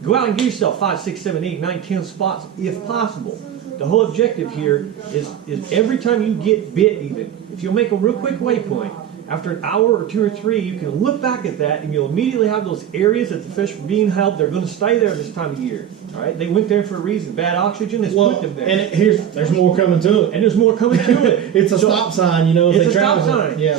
Go out and give yourself 5, 6, 7, 8, 9, 10 spots if possible. The whole objective here is every time you get bit, even if you'll make a real quick waypoint, after an hour or 2 or 3, you can look back at that and you'll immediately have those areas that the fish are being held. They're going to stay there this time of year. All right, they went there for a reason. Bad oxygen has put them there. And there's more coming to it. And there's more coming to it. It's a stop sign, you know. As It's they a stop travel. sign. Yeah.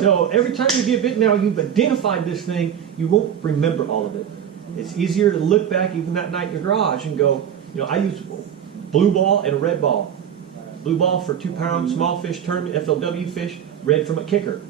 So every time you get bit, now you've identified this thing, you won't remember all of it. It's easier to look back even that night in your garage and go, you know, I use blue ball and a red ball. Blue ball for 2-pound small fish tournament, FLW fish, red from a kicker.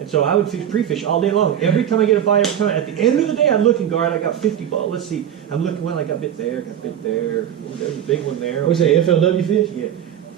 And so I would fish pre-fish all day long. Every time I get a bite, every time. At the end of the day, I'd look and go, all right, I got 50 balls. Let's see. I'm looking, well, I got bit there, got bit there. Oh, there's a big one there. We say FLW fish? Yeah.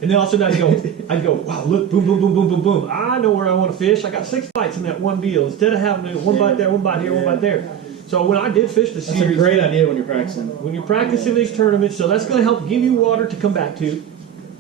And then all of a sudden I'd go, wow, look, boom, boom, boom, boom, boom, boom. I know where I want to fish. I got 6 bites in that one deal. Instead of having one bite there, one bite here, one bite there. So when I did fish the series. That's a great idea when you're practicing. When you're practicing these tournaments, so that's going to help give you water to come back to.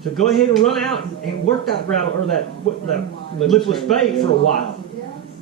So go ahead and run out and work that rattle or that lipless bait for a while.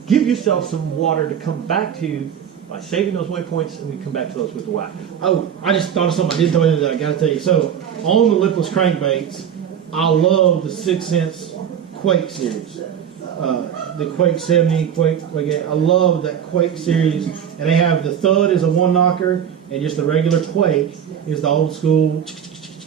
Give yourself some water to come back to by saving those waypoints, and we come back to those with the wacky. Oh, I just thought of something I didn't tell you that I got to tell you. So on the lipless crankbaits, I love the 6 cents Quake series. The Quake 70, Quake 8. I love that Quake series. And they have the Thud is a 1-knocker, and just the regular Quake is the old school,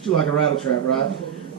like a rattle trap, right?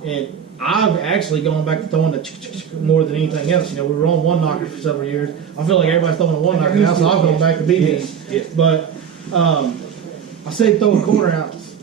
And I've actually gone back to throwing the more than anything else. You know, we were on 1-knocker for several years. I feel like everybody's throwing a 1-knocker now, so I've gone back to BBs. Yes. But I say throw a 1/4 ounce.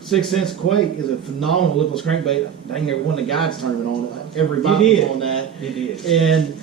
6 cents Quake is a phenomenal lipless crankbait. Dang, they won the guides tournament on it. Everybody was on that. It did. And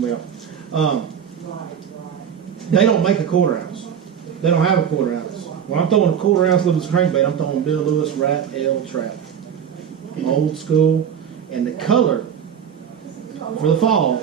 well, they don't make a 1/4 ounce. They don't have a 1/4 ounce. When I'm throwing a 1/4 ounce lipless crankbait, I'm throwing Bill Lewis Rat L Trap. Old school. And the color for the fall,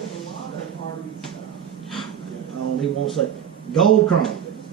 I don't even want to say, gold chrome.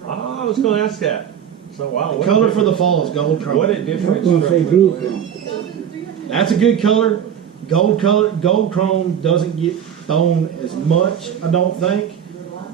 Oh, I was going to ask that. So, wow. The color for the fall is gold chrome. What a difference. I'm gonna say blue chrome. That's a good color. Gold chrome doesn't get thrown as much, I don't think.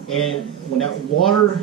And when that water,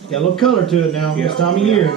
it's got a little color to it now this time of year.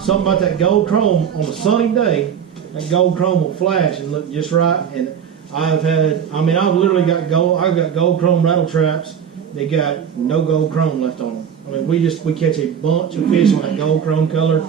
Something about that gold chrome on a sunny day, that gold chrome will flash and look just right. And I've literally got gold chrome rattle traps. They got no gold chrome left on them. I mean, we catch a bunch of fish on that gold chrome color.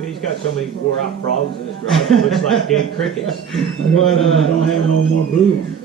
He's got so many wore out frogs in his garage. It looks like dead crickets. But I don't have no more blue ones.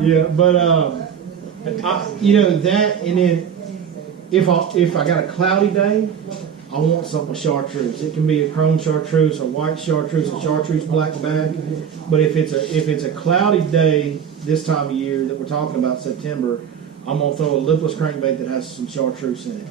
yeah. But you know that, and then if I got a cloudy day, I want something with chartreuse. It can be a chrome chartreuse, a white chartreuse, a chartreuse black back. But if it's a cloudy day this time of year that we're talking about, September, I'm gonna throw a lipless crankbait that has some chartreuse in it.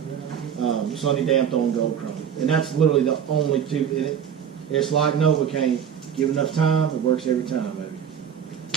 Sunny day, I'm throwing gold chrome, and that's literally the only two in it. It's like Novocaine. Give enough time, it works every time, baby.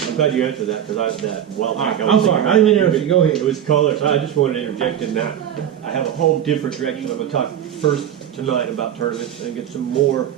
I'm glad you answered that because I was that. Well, I'm sorry, I didn't mean to interrupt you. Go ahead. It was colors. I just wanted to interject in that. I have a whole different direction. I'm going to talk first tonight about tournaments and get some more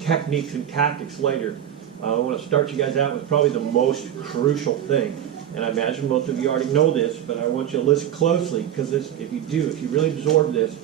techniques and tactics later. I want to start you guys out with probably the most crucial thing. And I imagine most of you already know this, but I want you to listen closely because if you really absorb this,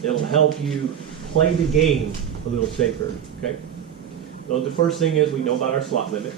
it'll help you play the game a little safer. Okay? So the first thing is we know about our slot limit.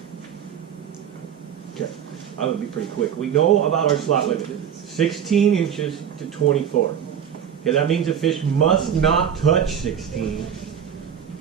Okay, I would be pretty quick. We know about our slot limit, 16 inches to 24. Okay, that means a fish must not touch 16,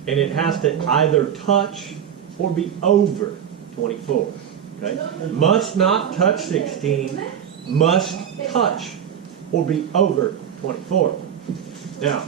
and it has to either touch or be over 24. Okay, must not touch 16, must touch or be over 24. Now,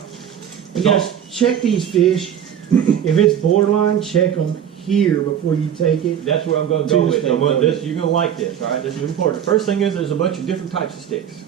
You guys check these fish. If it's borderline, check them here before you take it. that's where I'm going to go with. You're going to like this, all right? This is important. The first thing is there's a bunch of different types of sticks.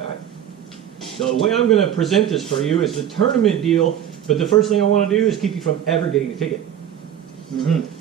All right. So the way I'm going to present this for you is the tournament deal, but the first thing I want to do is keep you from ever getting a ticket.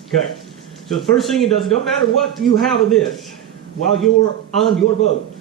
Okay. So the first thing it does, it doesn't matter what you have of this while you're on your boat.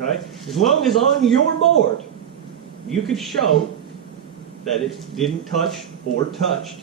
Okay? As long as on your board you could show that it didn't touch or touched,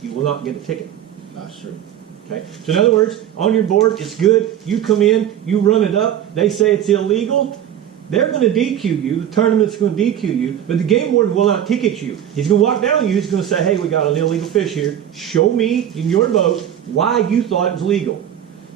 you will not get a ticket. That's true. Okay? So in other words, on your board, it's good. You come in, you run it up, they say it's illegal, they're going to DQ you, the tournament's going to DQ you, but the game warden will not ticket you. He's going to walk down to you, he's going to say, hey, we got an illegal fish here. Show me in your boat why you thought it was legal.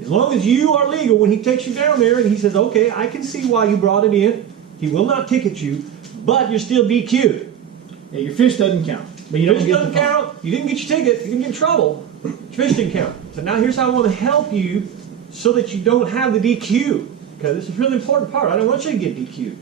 As long as you are legal, when he takes you down there and he says, okay, I can see why you brought it in, he will not ticket you, but you're still DQ'd. Yeah, your fish doesn't count. But you don't Fish get doesn't the fine. count, you didn't get your ticket, you didn't get in trouble. Your fish didn't count. So now here's how I want to help you so that you don't have the DQ. Okay, this is a really important part. I don't want you to get DQ'd.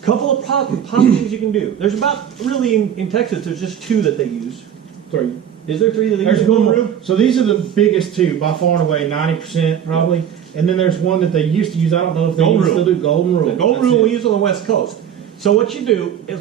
Couple of things you can do. There's about, really in Texas, there's just 2 that they use. 3. Is there 3 that they There's use? one more. So these are the biggest 2, by far and away, 90% probably. And then there's one that they used to use. I don't know if they Golden still Rule. do Golden Rule. The Golden That's Rule we it. use on the West Coast. So what you do is,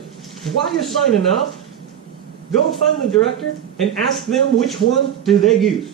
while you're signing up, go find the director and ask them which one do they use.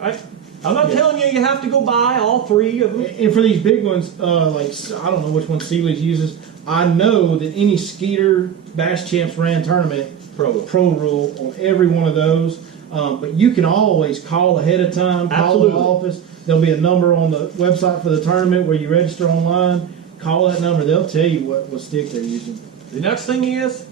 All right? I'm not Yeah. telling you have to go buy all 3 of them. And for these big ones, like I don't know which one Sealy's uses. I know that any Skeeter Bass Champs Ran tournament Pro. rule on every one of those. But you can always call ahead of time. Call Absolutely. the office. There'll be a number on the website for the tournament where you register online. Call that number. They'll tell you what stick they're using. The next thing is,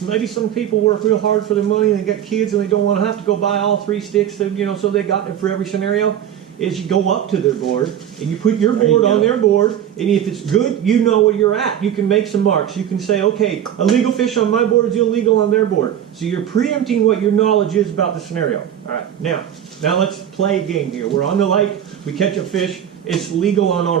maybe some people work real hard for their money and they got kids and they don't want to have to go buy all 3 sticks, that, so they got it for every scenario. Is you go up to their board and you put your There you board on go. their board, and if it's good, you know where you're at. You can make some marks. You can say, okay, a legal fish on my board is illegal on their board. So you're preempting what your knowledge is about the scenario. All right, now let's play a game here. We're on the lake, we catch a fish, it's legal on our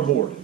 board.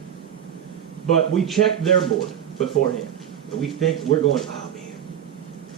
But we check their board beforehand. And we think, we're going, oh man,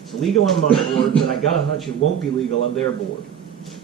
it's legal on my board, but I got a hunch it won't be legal on their board.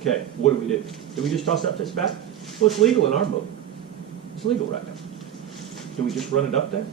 Okay, what do we do? Do we just toss that fish back? Well, it's legal in our boat. It's legal right now. Do we just run it up there?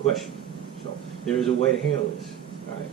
Question. So there is a way to handle this. All right.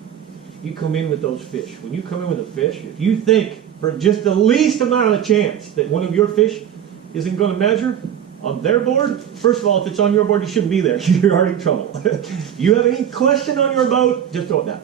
You come in with those fish. When you come in with a fish, if you think for just the least amount of chance that one of your fish isn't going to measure on their board, first of all, if it's on your board, you shouldn't be there. You're already in trouble. You have any question on your boat, just throw it down.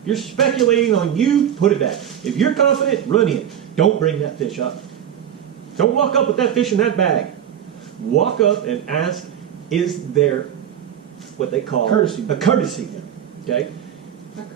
If you're speculating on you, put it back. If you're confident, run in. Don't bring that fish up. Don't walk up with that fish in that bag. Walk up and ask, is there what they call Courtesy. a courtesy? Okay?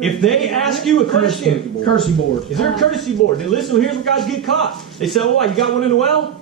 If they ask you a question, Courtesy board. is there a courtesy board? Then listen, here's where guys get caught. They say, oh, what, you got one in the well?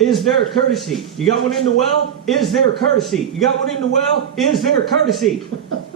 Is there a courtesy? You got one in the well? Is there a courtesy? You got one in the well? Is there a courtesy?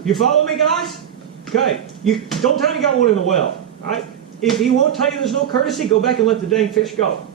You follow me, guys? Okay. You don't tell him you got one in the well. All right? If he won't tell you there's no courtesy, go back and let the dang fish go.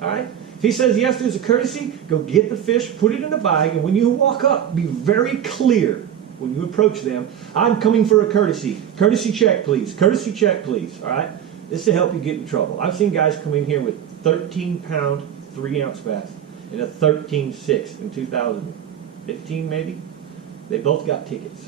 All right? If he says, yes, there's a courtesy, go get the fish, put it in the bag, and when you walk up, be very clear when you approach them, I'm coming for a courtesy. Courtesy check, please. Courtesy check, please. All right? This will help you get in trouble. I've seen guys come in here with 13-pound, 3-ounce bass and a 13.6 in 2015, maybe. They both got tickets.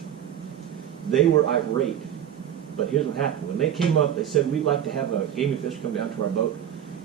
They were irate. But here's what happened. When they came up, they said, we'd like to have a game of fish come down to our boat.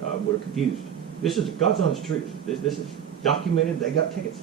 We're confused. This is God's honest truth. This is documented. They got tickets.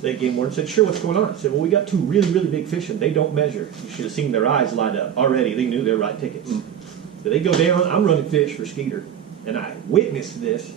They gave more and said, sure, what's going on? I said, well, we got 2 really, really big fish and they don't measure. You should have seen their eyes light up already. They knew they were right tickets. So they go down. I'm running fish for Skeeter. And I witnessed this.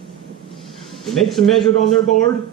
They make some measured on their board.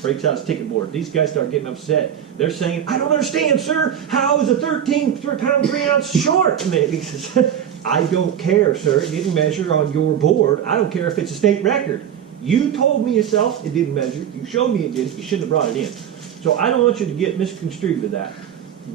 Breaks out his ticket board. These guys start getting upset. They're saying, I don't understand, sir. How is a 13-pound, 3-ounce short? And he says, I don't care, sir. It didn't measure on your board. I don't care if it's a state record. You told me yourself it didn't measure. You showed me it did. You shouldn't have brought it in. So I don't want you to get misconstrued with that.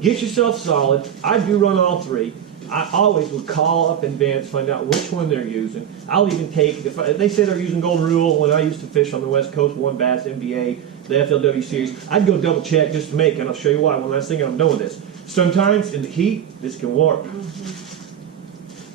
Get yourself solid. I do run all 3. I always would call up in advance, find out which one they're using. I'll even take, if they say they're using Golden Rule, when I used to fish on the West Coast, One Bass, NBA, the FLW Series, I'd go double check just to make it, and I'll show you why. One last thing, I'm done with this. Sometimes in the heat, this can warp.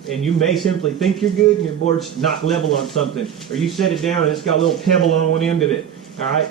And you may simply think you're good and your board's not level on something. Or you set it down and it's got a little pebble on one end of it. All right?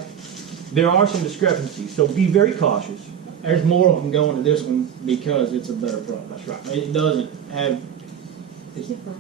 There are some discrepancies, so be very cautious. There's more of them going to this one because it's a better product. That's right. It doesn't have,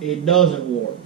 it doesn't warp.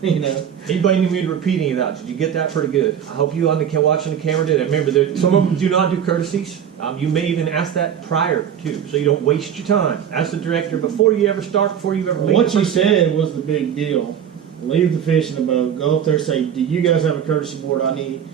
You know. Anybody need me to repeat any of that? Did you get that pretty good? I hope you watching the camera did. Remember, some of them do not do courtesies. You may even ask that prior to, so you don't waste your time. Ask the director before you ever start, before you ever leave. What you said was the big deal. Leave the fish in the boat. Go up there and say, do you guys have a courtesy board? I need,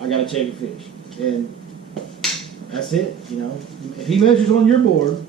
I got to check a fish. And that's it, If he measures on your board,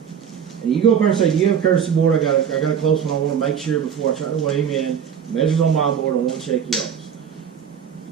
and you go up there and say, do you have a courtesy board? I got a close one. I want to make sure before I try to weigh him in. Measures on my board. I want to check yours.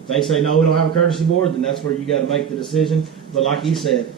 If they say, no, we don't have a courtesy board, then that's where you gotta make the decision. But like he said,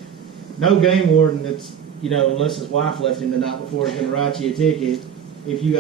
no game warden that's, unless his wife left him the night before, is gonna write you a ticket if you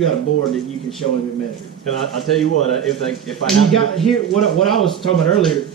got a board that you can show him and measure. And I'll tell you what, if I And have you got here what I was talking about earlier.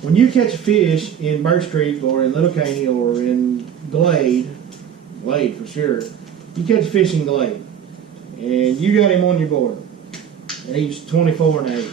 When you catch a fish in Birch Creek or in Little Caney or in Glade for sure, you catch a fish in Glade, and you got him on your board, and he's 24 and 8.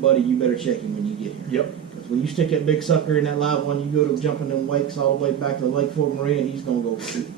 Buddy, you better check him when you get here. Yep. Because when you stick that big sucker in that live one, you go to jumping them wakes all the way back to the Lake Fork Marina, and he's gonna go shoot.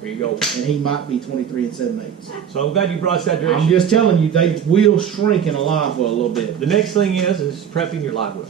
There you go. And he might be 23 and 7/8. So I'm glad you brought us that direction. I'm just telling you, they will shrink in a live well a little bit. The next thing is prepping your live well.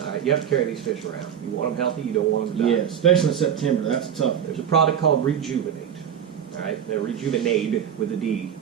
All right, you have to carry these fish around. You want them healthy, you don't want them to die. Yeah, especially in September. That's a tough one. There's a product called Rejuvenate. All right, they're Rejuvenate with a D.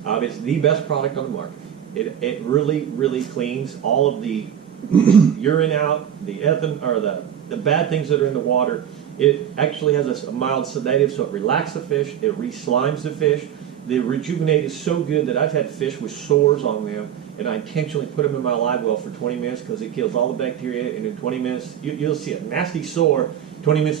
It's the best product on the market. It really, really cleans all of the urine out, the or the bad things that are in the water. It actually has a mild sedative, so it relaxes the fish, it re-slimes the fish. The Rejuvenate is so good that I've had fish with sores on them, and I intentionally put them in my live well for 20 minutes because it kills all the bacteria, and in 20 minutes, you'll see a nasty sore. 20 minutes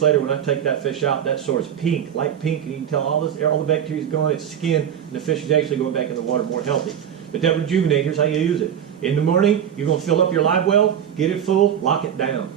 later, when I take that fish out, that sore is pink, light pink, and you can tell all the bacteria is gone, it's skin, and the fish is actually going back in the water more healthy. But that Rejuvenate, here's how you use it. In the morning, you're going to fill up your live well, get it full, lock it down.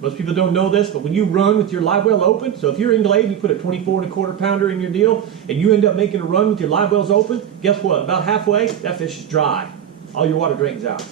Most people don't know this, but when you run with your live well open, so if you're in Glade, you put a 24 1/4 pounder in your deal, and you end up making a run with your live wells open, guess what? About halfway, that fish is dry. All your water drains out.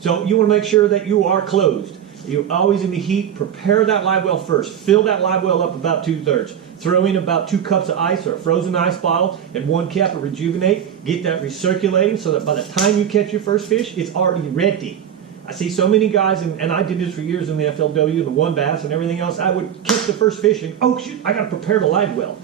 So you want to make sure that you are closed. You're always in the heat. Prepare that live well first. Fill that live well up about 2/3. Throw in about 2 cups of ice or a frozen ice bottle and 1 cap of Rejuvenate. Get that recirculating so that by the time you catch your first fish, it's already ready. I see so many guys, and I did this for years in the FLW, the one bass and everything else. I would catch the first fish and, oh shoot, I got to prepare the live well.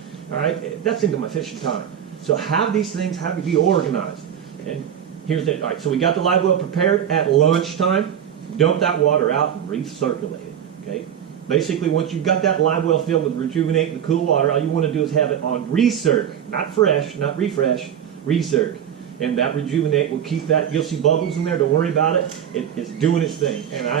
All right, that's into my fishing time. So have these things, have it be organized. And here's the, all right, so we got the live well prepared at lunchtime. Dump that water out and recirculate it, okay? Basically, once you've got that live well filled with Rejuvenate and the cool water, all you want to do is have it on recirc, not fresh, not refresh, recirc. And that Rejuvenate will keep that, you'll see bubbles in there, don't worry about it. It's doing its thing. And I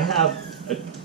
have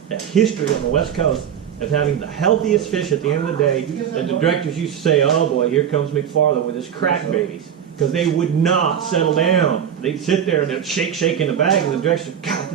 a history on the West Coast of having the healthiest fish at the end of the day. And the directors used to say, oh boy, here comes McFarland with his crack babies. Because they would not settle down. They'd sit there and they'd shake in the bag, and the directors, God,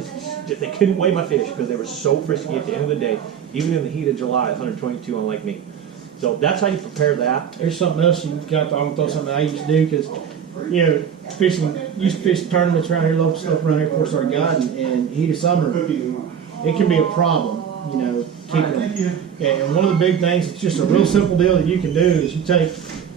they couldn't weigh my fish because they were so frisky at the end of the day, even in the heat of July, 122 on Lake Mead. So that's how you prepare that. There's something else you've got to, I'm gonna throw something I used to do because, fishing, used to fish tournaments around here, local stuff around here before I started guiding, and heat of summer, it can be a problem, keeping them. And one of the big things, it's just a real simple deal that you can do is you take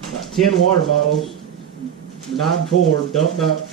about 10 water bottles, the night before, dump about 1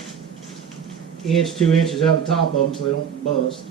inch, 2 inches out the top of them so they don't bust.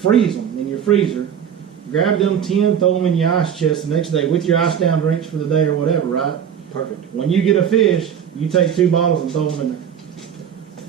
Freeze them in your freezer. Grab them 10, throw them in your ice chest the next day with your ice down drinks for the day or whatever, right? Perfect. When you get a fish, you take 2 bottles and throw them in there.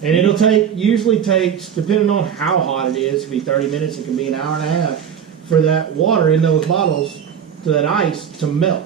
And it'll usually takes, depending on how hot it is, it can be 30 minutes, it can be an hour and a half, for that water in those bottles to that ice to melt.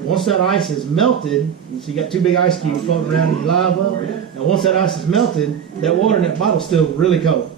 Once that ice is melted, so you got 2 big ice cubes floating around in your live well, and once that ice is melted, that water in that bottle is still really cold.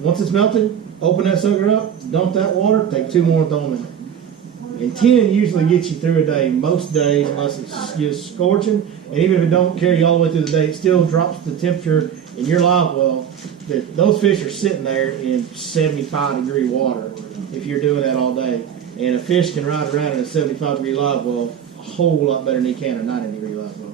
Once it's melted, open that sucker up, dump that water, take 2 more and throw them in there. And 10 usually gets you through a day, most days, unless it's just scorching, and even if it don't carry you all the way through the day, it still drops the temperature in your live well. That those fish are sitting there in 75-degree water if you're doing that all day. And a fish can ride around in a 75-degree live well a whole lot better than he can a 90-degree live well.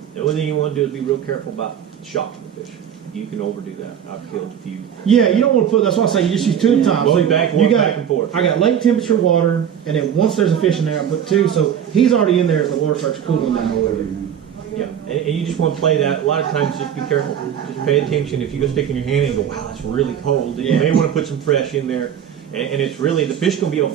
The only thing you want to do is be real careful about shocking the fish. You can overdo that. I've killed a few. Yeah, you don't want to put, that's why I say you just use 2 at a time. Going So back and forth. I got lake temperature water, and then once there's a fish in there, I put 2, so he's already in there as the water starts cooling down. Yeah, and you just want to play that. A lot of times, just be careful. Just pay attention. If you go stick in your hand and go, wow, that's really cold, then you may want to put some fresh in there. And it's really, the fish can be able to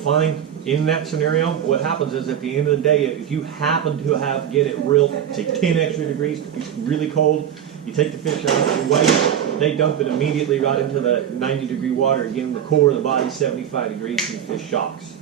find in that scenario. What happens is at the end of the day, if you happen to get it real, say 10 extra degrees, it's really cold, you take the fish out, you wait, they dump it immediately right into the 90-degree water. Again, the core of the body 75 degrees, and the fish shocks.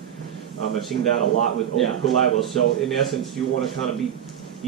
I've seen that a lot with overcool live wells. So in essence, you want to kind of you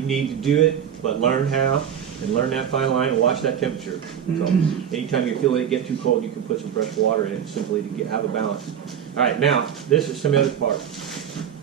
need to do it, but learn how. and learn that fine line and watch that temperature. So anytime you feel it get too cold, you can put some fresh water in it simply to have a balance. All right, now this is some other part.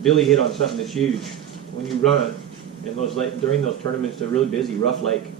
Billy hit on something that's huge. When you run in those during those tournaments, they're really busy. Rough lake,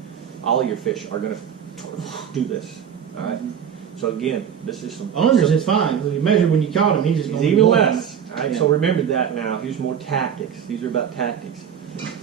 all of your fish are going to do this. All right. So again, this is some. Unders is fine. You measure when you caught him, he's just going to be even one. less. All right. Yeah. So remember that now. Here's more tactics. These are about tactics.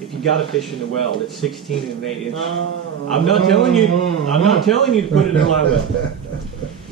If you got a fish in the well that's 16 and 1/8 inch, I'm not telling you. I'm not telling you to put it in a live well.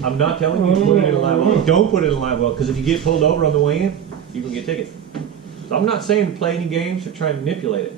I'm not telling you to put it in a live well. Don't put it in a live well, because if you get pulled over on the way in, you can get a ticket. So I'm not saying to play any games or try and manipulate it.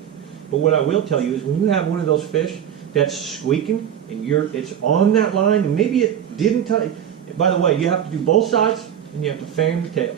But what I will tell you is when you have one of those fish that's squeaking and it's on that line and maybe it didn't touch. By the way, you have to do both sides and you have to fan the tail.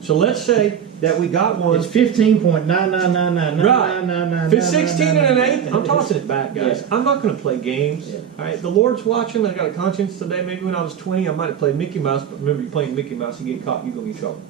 So let's say that we got one. It's 15.9999999. Right. If it's 16 and 1/8, I'm tossing it back, guys. Yeah. I'm not going to play games. Yeah. All right. The Lord's watching. I got a conscience today. Maybe when I was 20, I might have played Mickey Mouse. But remember, you're playing Mickey Mouse, you get caught, you're going to be in trouble.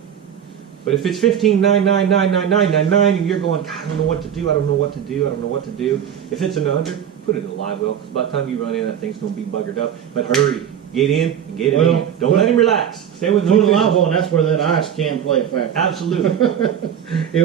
But if it's 15.9999999 and you're going, God, I don't know what to do. I don't know what to do. I don't know what to do. If it's an under, put it in a live well, because by the time you run in, that thing's going to be buggered up. But hurry. Get in and get it in. Don't let him relax. Stay with the live well, and that's where that ice can play a factor. Absolutely.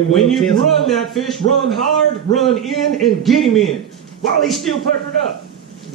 When you run that fish, run hard, run in, and get him in while he's still puckered up.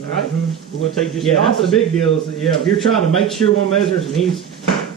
All right? We're going to take just the that's the big deal. Is that, if you're trying to make sure one measures, and he's,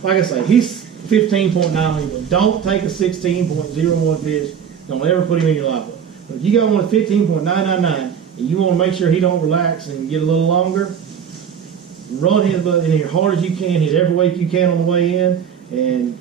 like I say, he's 15.9. Don't take a 16.01 fish. Don't ever put him in your live well. But if you got one at 15.999, and you want to make sure he don't relax and get a little longer, run his butt in here as hard as you can, hit every weight you can on the way in, and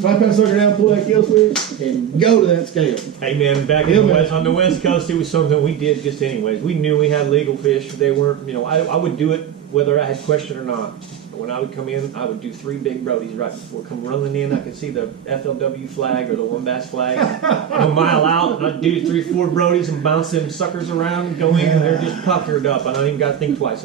slap that sucker down, pull that kill switch, and go to that scale. Hey man, back on the West Coast, it was something we did just anyways. We knew we had legal fish. They weren't, I would do it whether I had question or not. When I would come in, I would do 3 big brodies right before come running in. I could see the FLW flag or the one bass flag a mile out, and I'd do 3 or 4 brodies and bounce them suckers around and go in, and they're just puckered up. I don't even got to think twice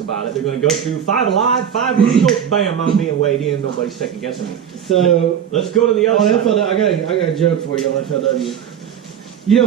about it. They're going to go through 5 alive, 5 legal, bam, I'm being weighed in. Nobody's second guessing me. So let's go to the other side. I got a joke for you on FLW.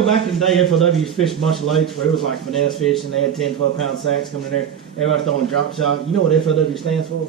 Back in the day, FLWs fished a bunch of lakes where it was like finesse fish, and they had 10, 12-pound sacks coming in there. Everybody throwing drop shot. You know what FLW stands for?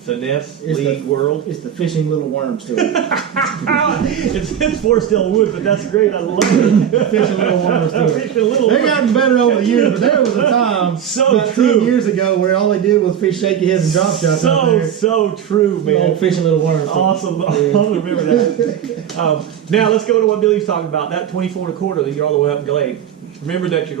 Finesse League World. It's the fishing little worms to it. It's Forestell Wood, but that's great. I love it. Fishing little worms to it. They've gotten better over the years, but there was a time about 10 years ago where all they did was fish shaky heads and drop shots out there. So true, man. Fishing little worms. Awesome. Yeah. I'll remember that. Now let's go to what Billy's talking about. That 24 1/4 that you're all the way up in Glade. Remember that your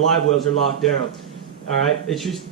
live wells are locked down. All right. It's just,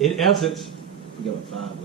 in essence, we go with 5 left.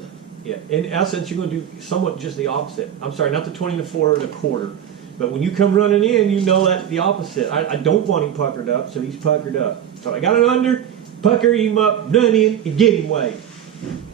Yeah, in essence, you're going to do somewhat just the opposite. I'm sorry, not the 24 1/4, but when you come running in, you know that the opposite. I don't want him puckered up, so he's puckered up. So I got an under, pucker him up, run in, and get him weighed.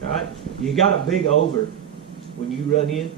All right, you got a big over. When you run in,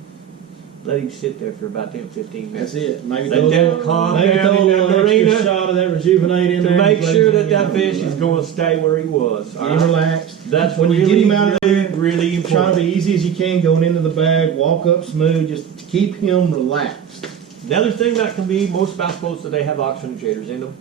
let him sit there for about 10, 15 minutes. That's it. Maybe let that calm down in that marina shot of that rejuvenate in to there. Make sure that fish is going to stay where he was. All right? Relaxed. That's when you get him out of there, really important. Try to be easy as you can going into the bag. Walk up smooth. Just to keep him relaxed. Another thing that can be, most bass boats today have oxygenators in them.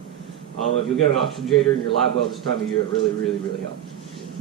If you get an oxygenator in your live well this time of year, it really, really, really helps.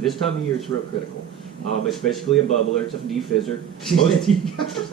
This time of year, it's real critical. It's basically a bubbler. It's a defizzer.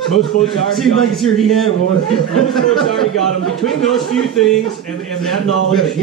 Most boats already got making sure he had one. Most boats already got them. Between those few things and that knowledge,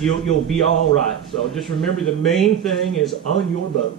you'll be all right. So just remember, the main thing is on your boat.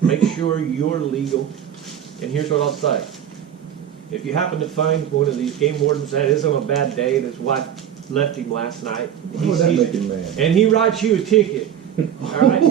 Make sure you're legal. And here's what I'll say. If you happen to find one of these game wardens that is on a bad day and his wife left him last night, and he writes you a ticket, all right?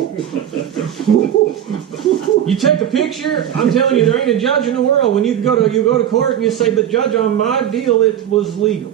You take a picture. I'm telling you, there ain't a judge in the world. When you go to court and you say, "But judge, on my deal, it was legal."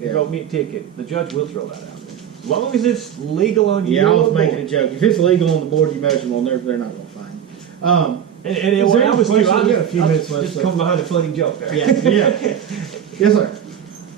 You wrote me a ticket. The judge will throw that out there. As long as it's legal on your board. Yeah, I was making a joke. If it's legal on the board you measure on, they're not going to find you. I was too. I got a few minutes left. Just come behind a funny joke there. Yeah. Yes, sir.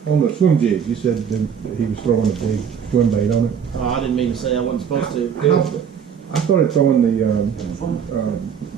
On the swim jig, you said that he was throwing a big swim bait on it. Oh, I didn't mean to say I wasn't supposed to. I started throwing the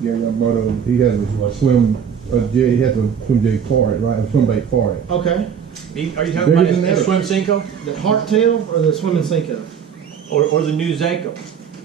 Yamamoto. He has a swim jig. He has a swim jig for it, right? A swim bait for it. Okay. Are you talking about the swim Cinco? The hardtail or the swimming Cinco? Or the new Zaco.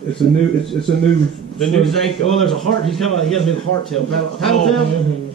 It's a new, it's a new. The new Zaco. Well, there's a heart, he's got a new heart tail, paddle tail?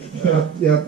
Yeah,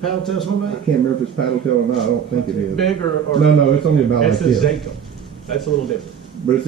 Paddle tail swim I bait? can't remember if it's paddle tail or not, I don't think it is. Big or? No, it's only about like That's a this. Zaco. That's a little different. But I'm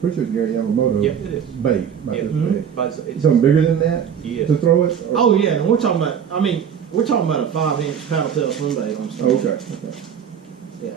pretty sure it's Gary Yamamoto. Yep, it is. Bait, about Yeah. this big. But it's, Something bigger than that? Yes. To throw it? Or- Oh, yeah, and we're talking about, we're talking about a 5-inch paddle tail swim bait on stuff. Okay. Yeah.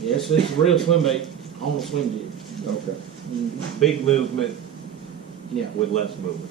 Yeah, it's a real swim bait on a swim jig. Okay. big movement Yeah. with less movement.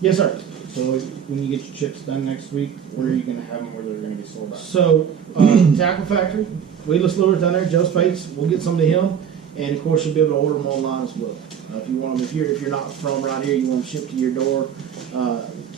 Yes, sir. So when you get your chips done next week, where are you gonna have them where they're gonna be sold out? So, Tackle Factory, Weedless Lures down there, Joe Spates, we'll get some to him, and of course you'll be able to order them online as well. If you want them, if you're not from right here, you want them shipped to your door,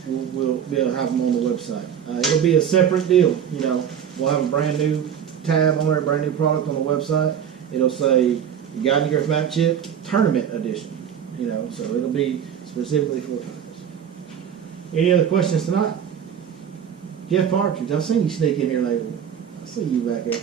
we'll be able to have them on the website. It'll be a separate deal, you know. We'll have a brand new tab on there, brand new product on the website. It'll say Guiding Girth Map Chip Tournament Edition, you know. So it'll be specifically for tournaments. Any other questions tonight? Jeff Partridge, I've seen you sneak in here lately. I see you back there.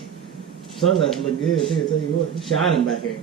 Sunglasses look good too, I tell you what. It's shining back there.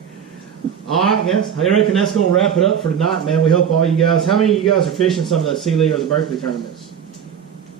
All right, guys. I reckon that's going to wrap it up for tonight, man. We hope all you guys. How many of you guys are fishing some of the Sealy or the Berkeley tournaments?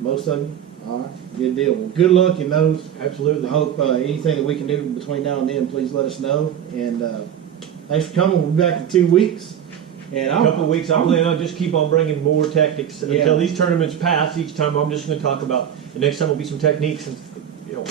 Most of you. All right, good deal. Well, good luck in those. Absolutely. I hope anything that we can do between now and then, please let us know. And thanks for coming. We'll be back in 2 weeks. And A couple of weeks, I'm planning on just keep on bringing more tactics Yeah. until these tournaments pass. Each time, I'm just going to talk about the next time will be some techniques and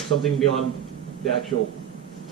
something beyond the actual.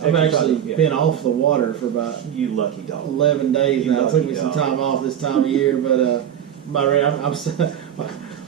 I've exercise. actually been off the water for about You lucky dog. 11 days You now. It took me lucky some dog. time off this time of year, but I'm about ready.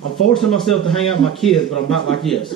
I'm forcing myself to hang out with my kids, but I'm not like this.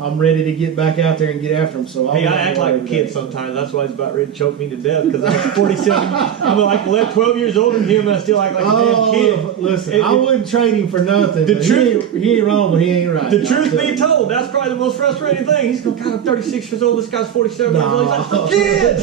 I'm ready to get back out there and get after them. So Hey, I'll I act like a kid sometimes. That's why he's about ready to choke me to death because I'm 47. I'm like 12 years older than him, and I still act like a damn kid. Listen, I wouldn't trade him for nothing. The but truth- he ain't wrong, but he ain't right. The No, truth I'm be told, that's probably the most frustrating thing. He's going, God, I'm 36 years old. This guy's 47 years old. He's like, No. a kid.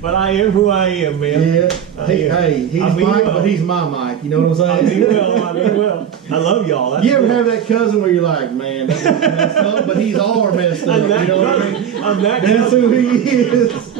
But I am who I am, man. Yeah. Hey, he's I mean Mike, well. but he's my Mike. You know what I I'm saying? mean well. I mean well. I love y'all. That's You ever good. have that cousin where you're like, man, that's messed up, but he's all messed up. I'm that You know what I cousin. mean? I'm that That's cousin. who he is.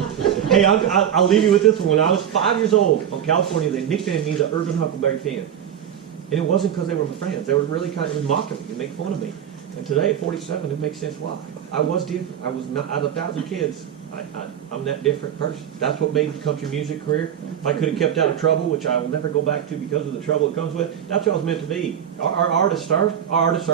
Hey, I'll leave you with this one. When I was 5 years old on California, they nicknamed me the Urban Huckleberry Fan. And it wasn't because they were my friends. They were really kind of mocking me and making fun of me. And today at 47, it makes sense why. I was different. I was not, out of 1,000 kids, I'm that different person. That's what made the country music career. If I could have kept out of trouble, which I will never go back to because of the trouble it comes with, that's what I was meant to be. Our artists are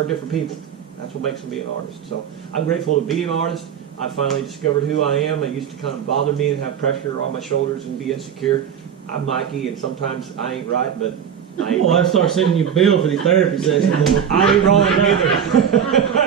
different people. That's what makes them be an artist. So I'm grateful to be an artist. I finally discovered who I am. It used to kind of bother me and have pressure on my shoulders and be insecure. I'm Mikey, and sometimes I ain't right, but I ain't Well, I wrong. start sending you a bill for these therapy sessions. I ain't wrong either.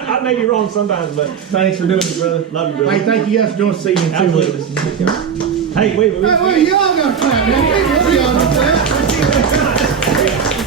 I may be wrong sometimes, but Thanks for doing it, brother. love you, brother. Hey, thank you guys for joining us. See you in 2 Absolutely. weeks. Hey, wait. Hey, y'all got to clap, man. Y'all got to clap.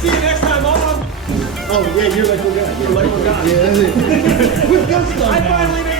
See you next time, Mom. Oh, yeah, you're like, we got. You're like, oh, God. Yeah, that's it. We've got stuff. I finally made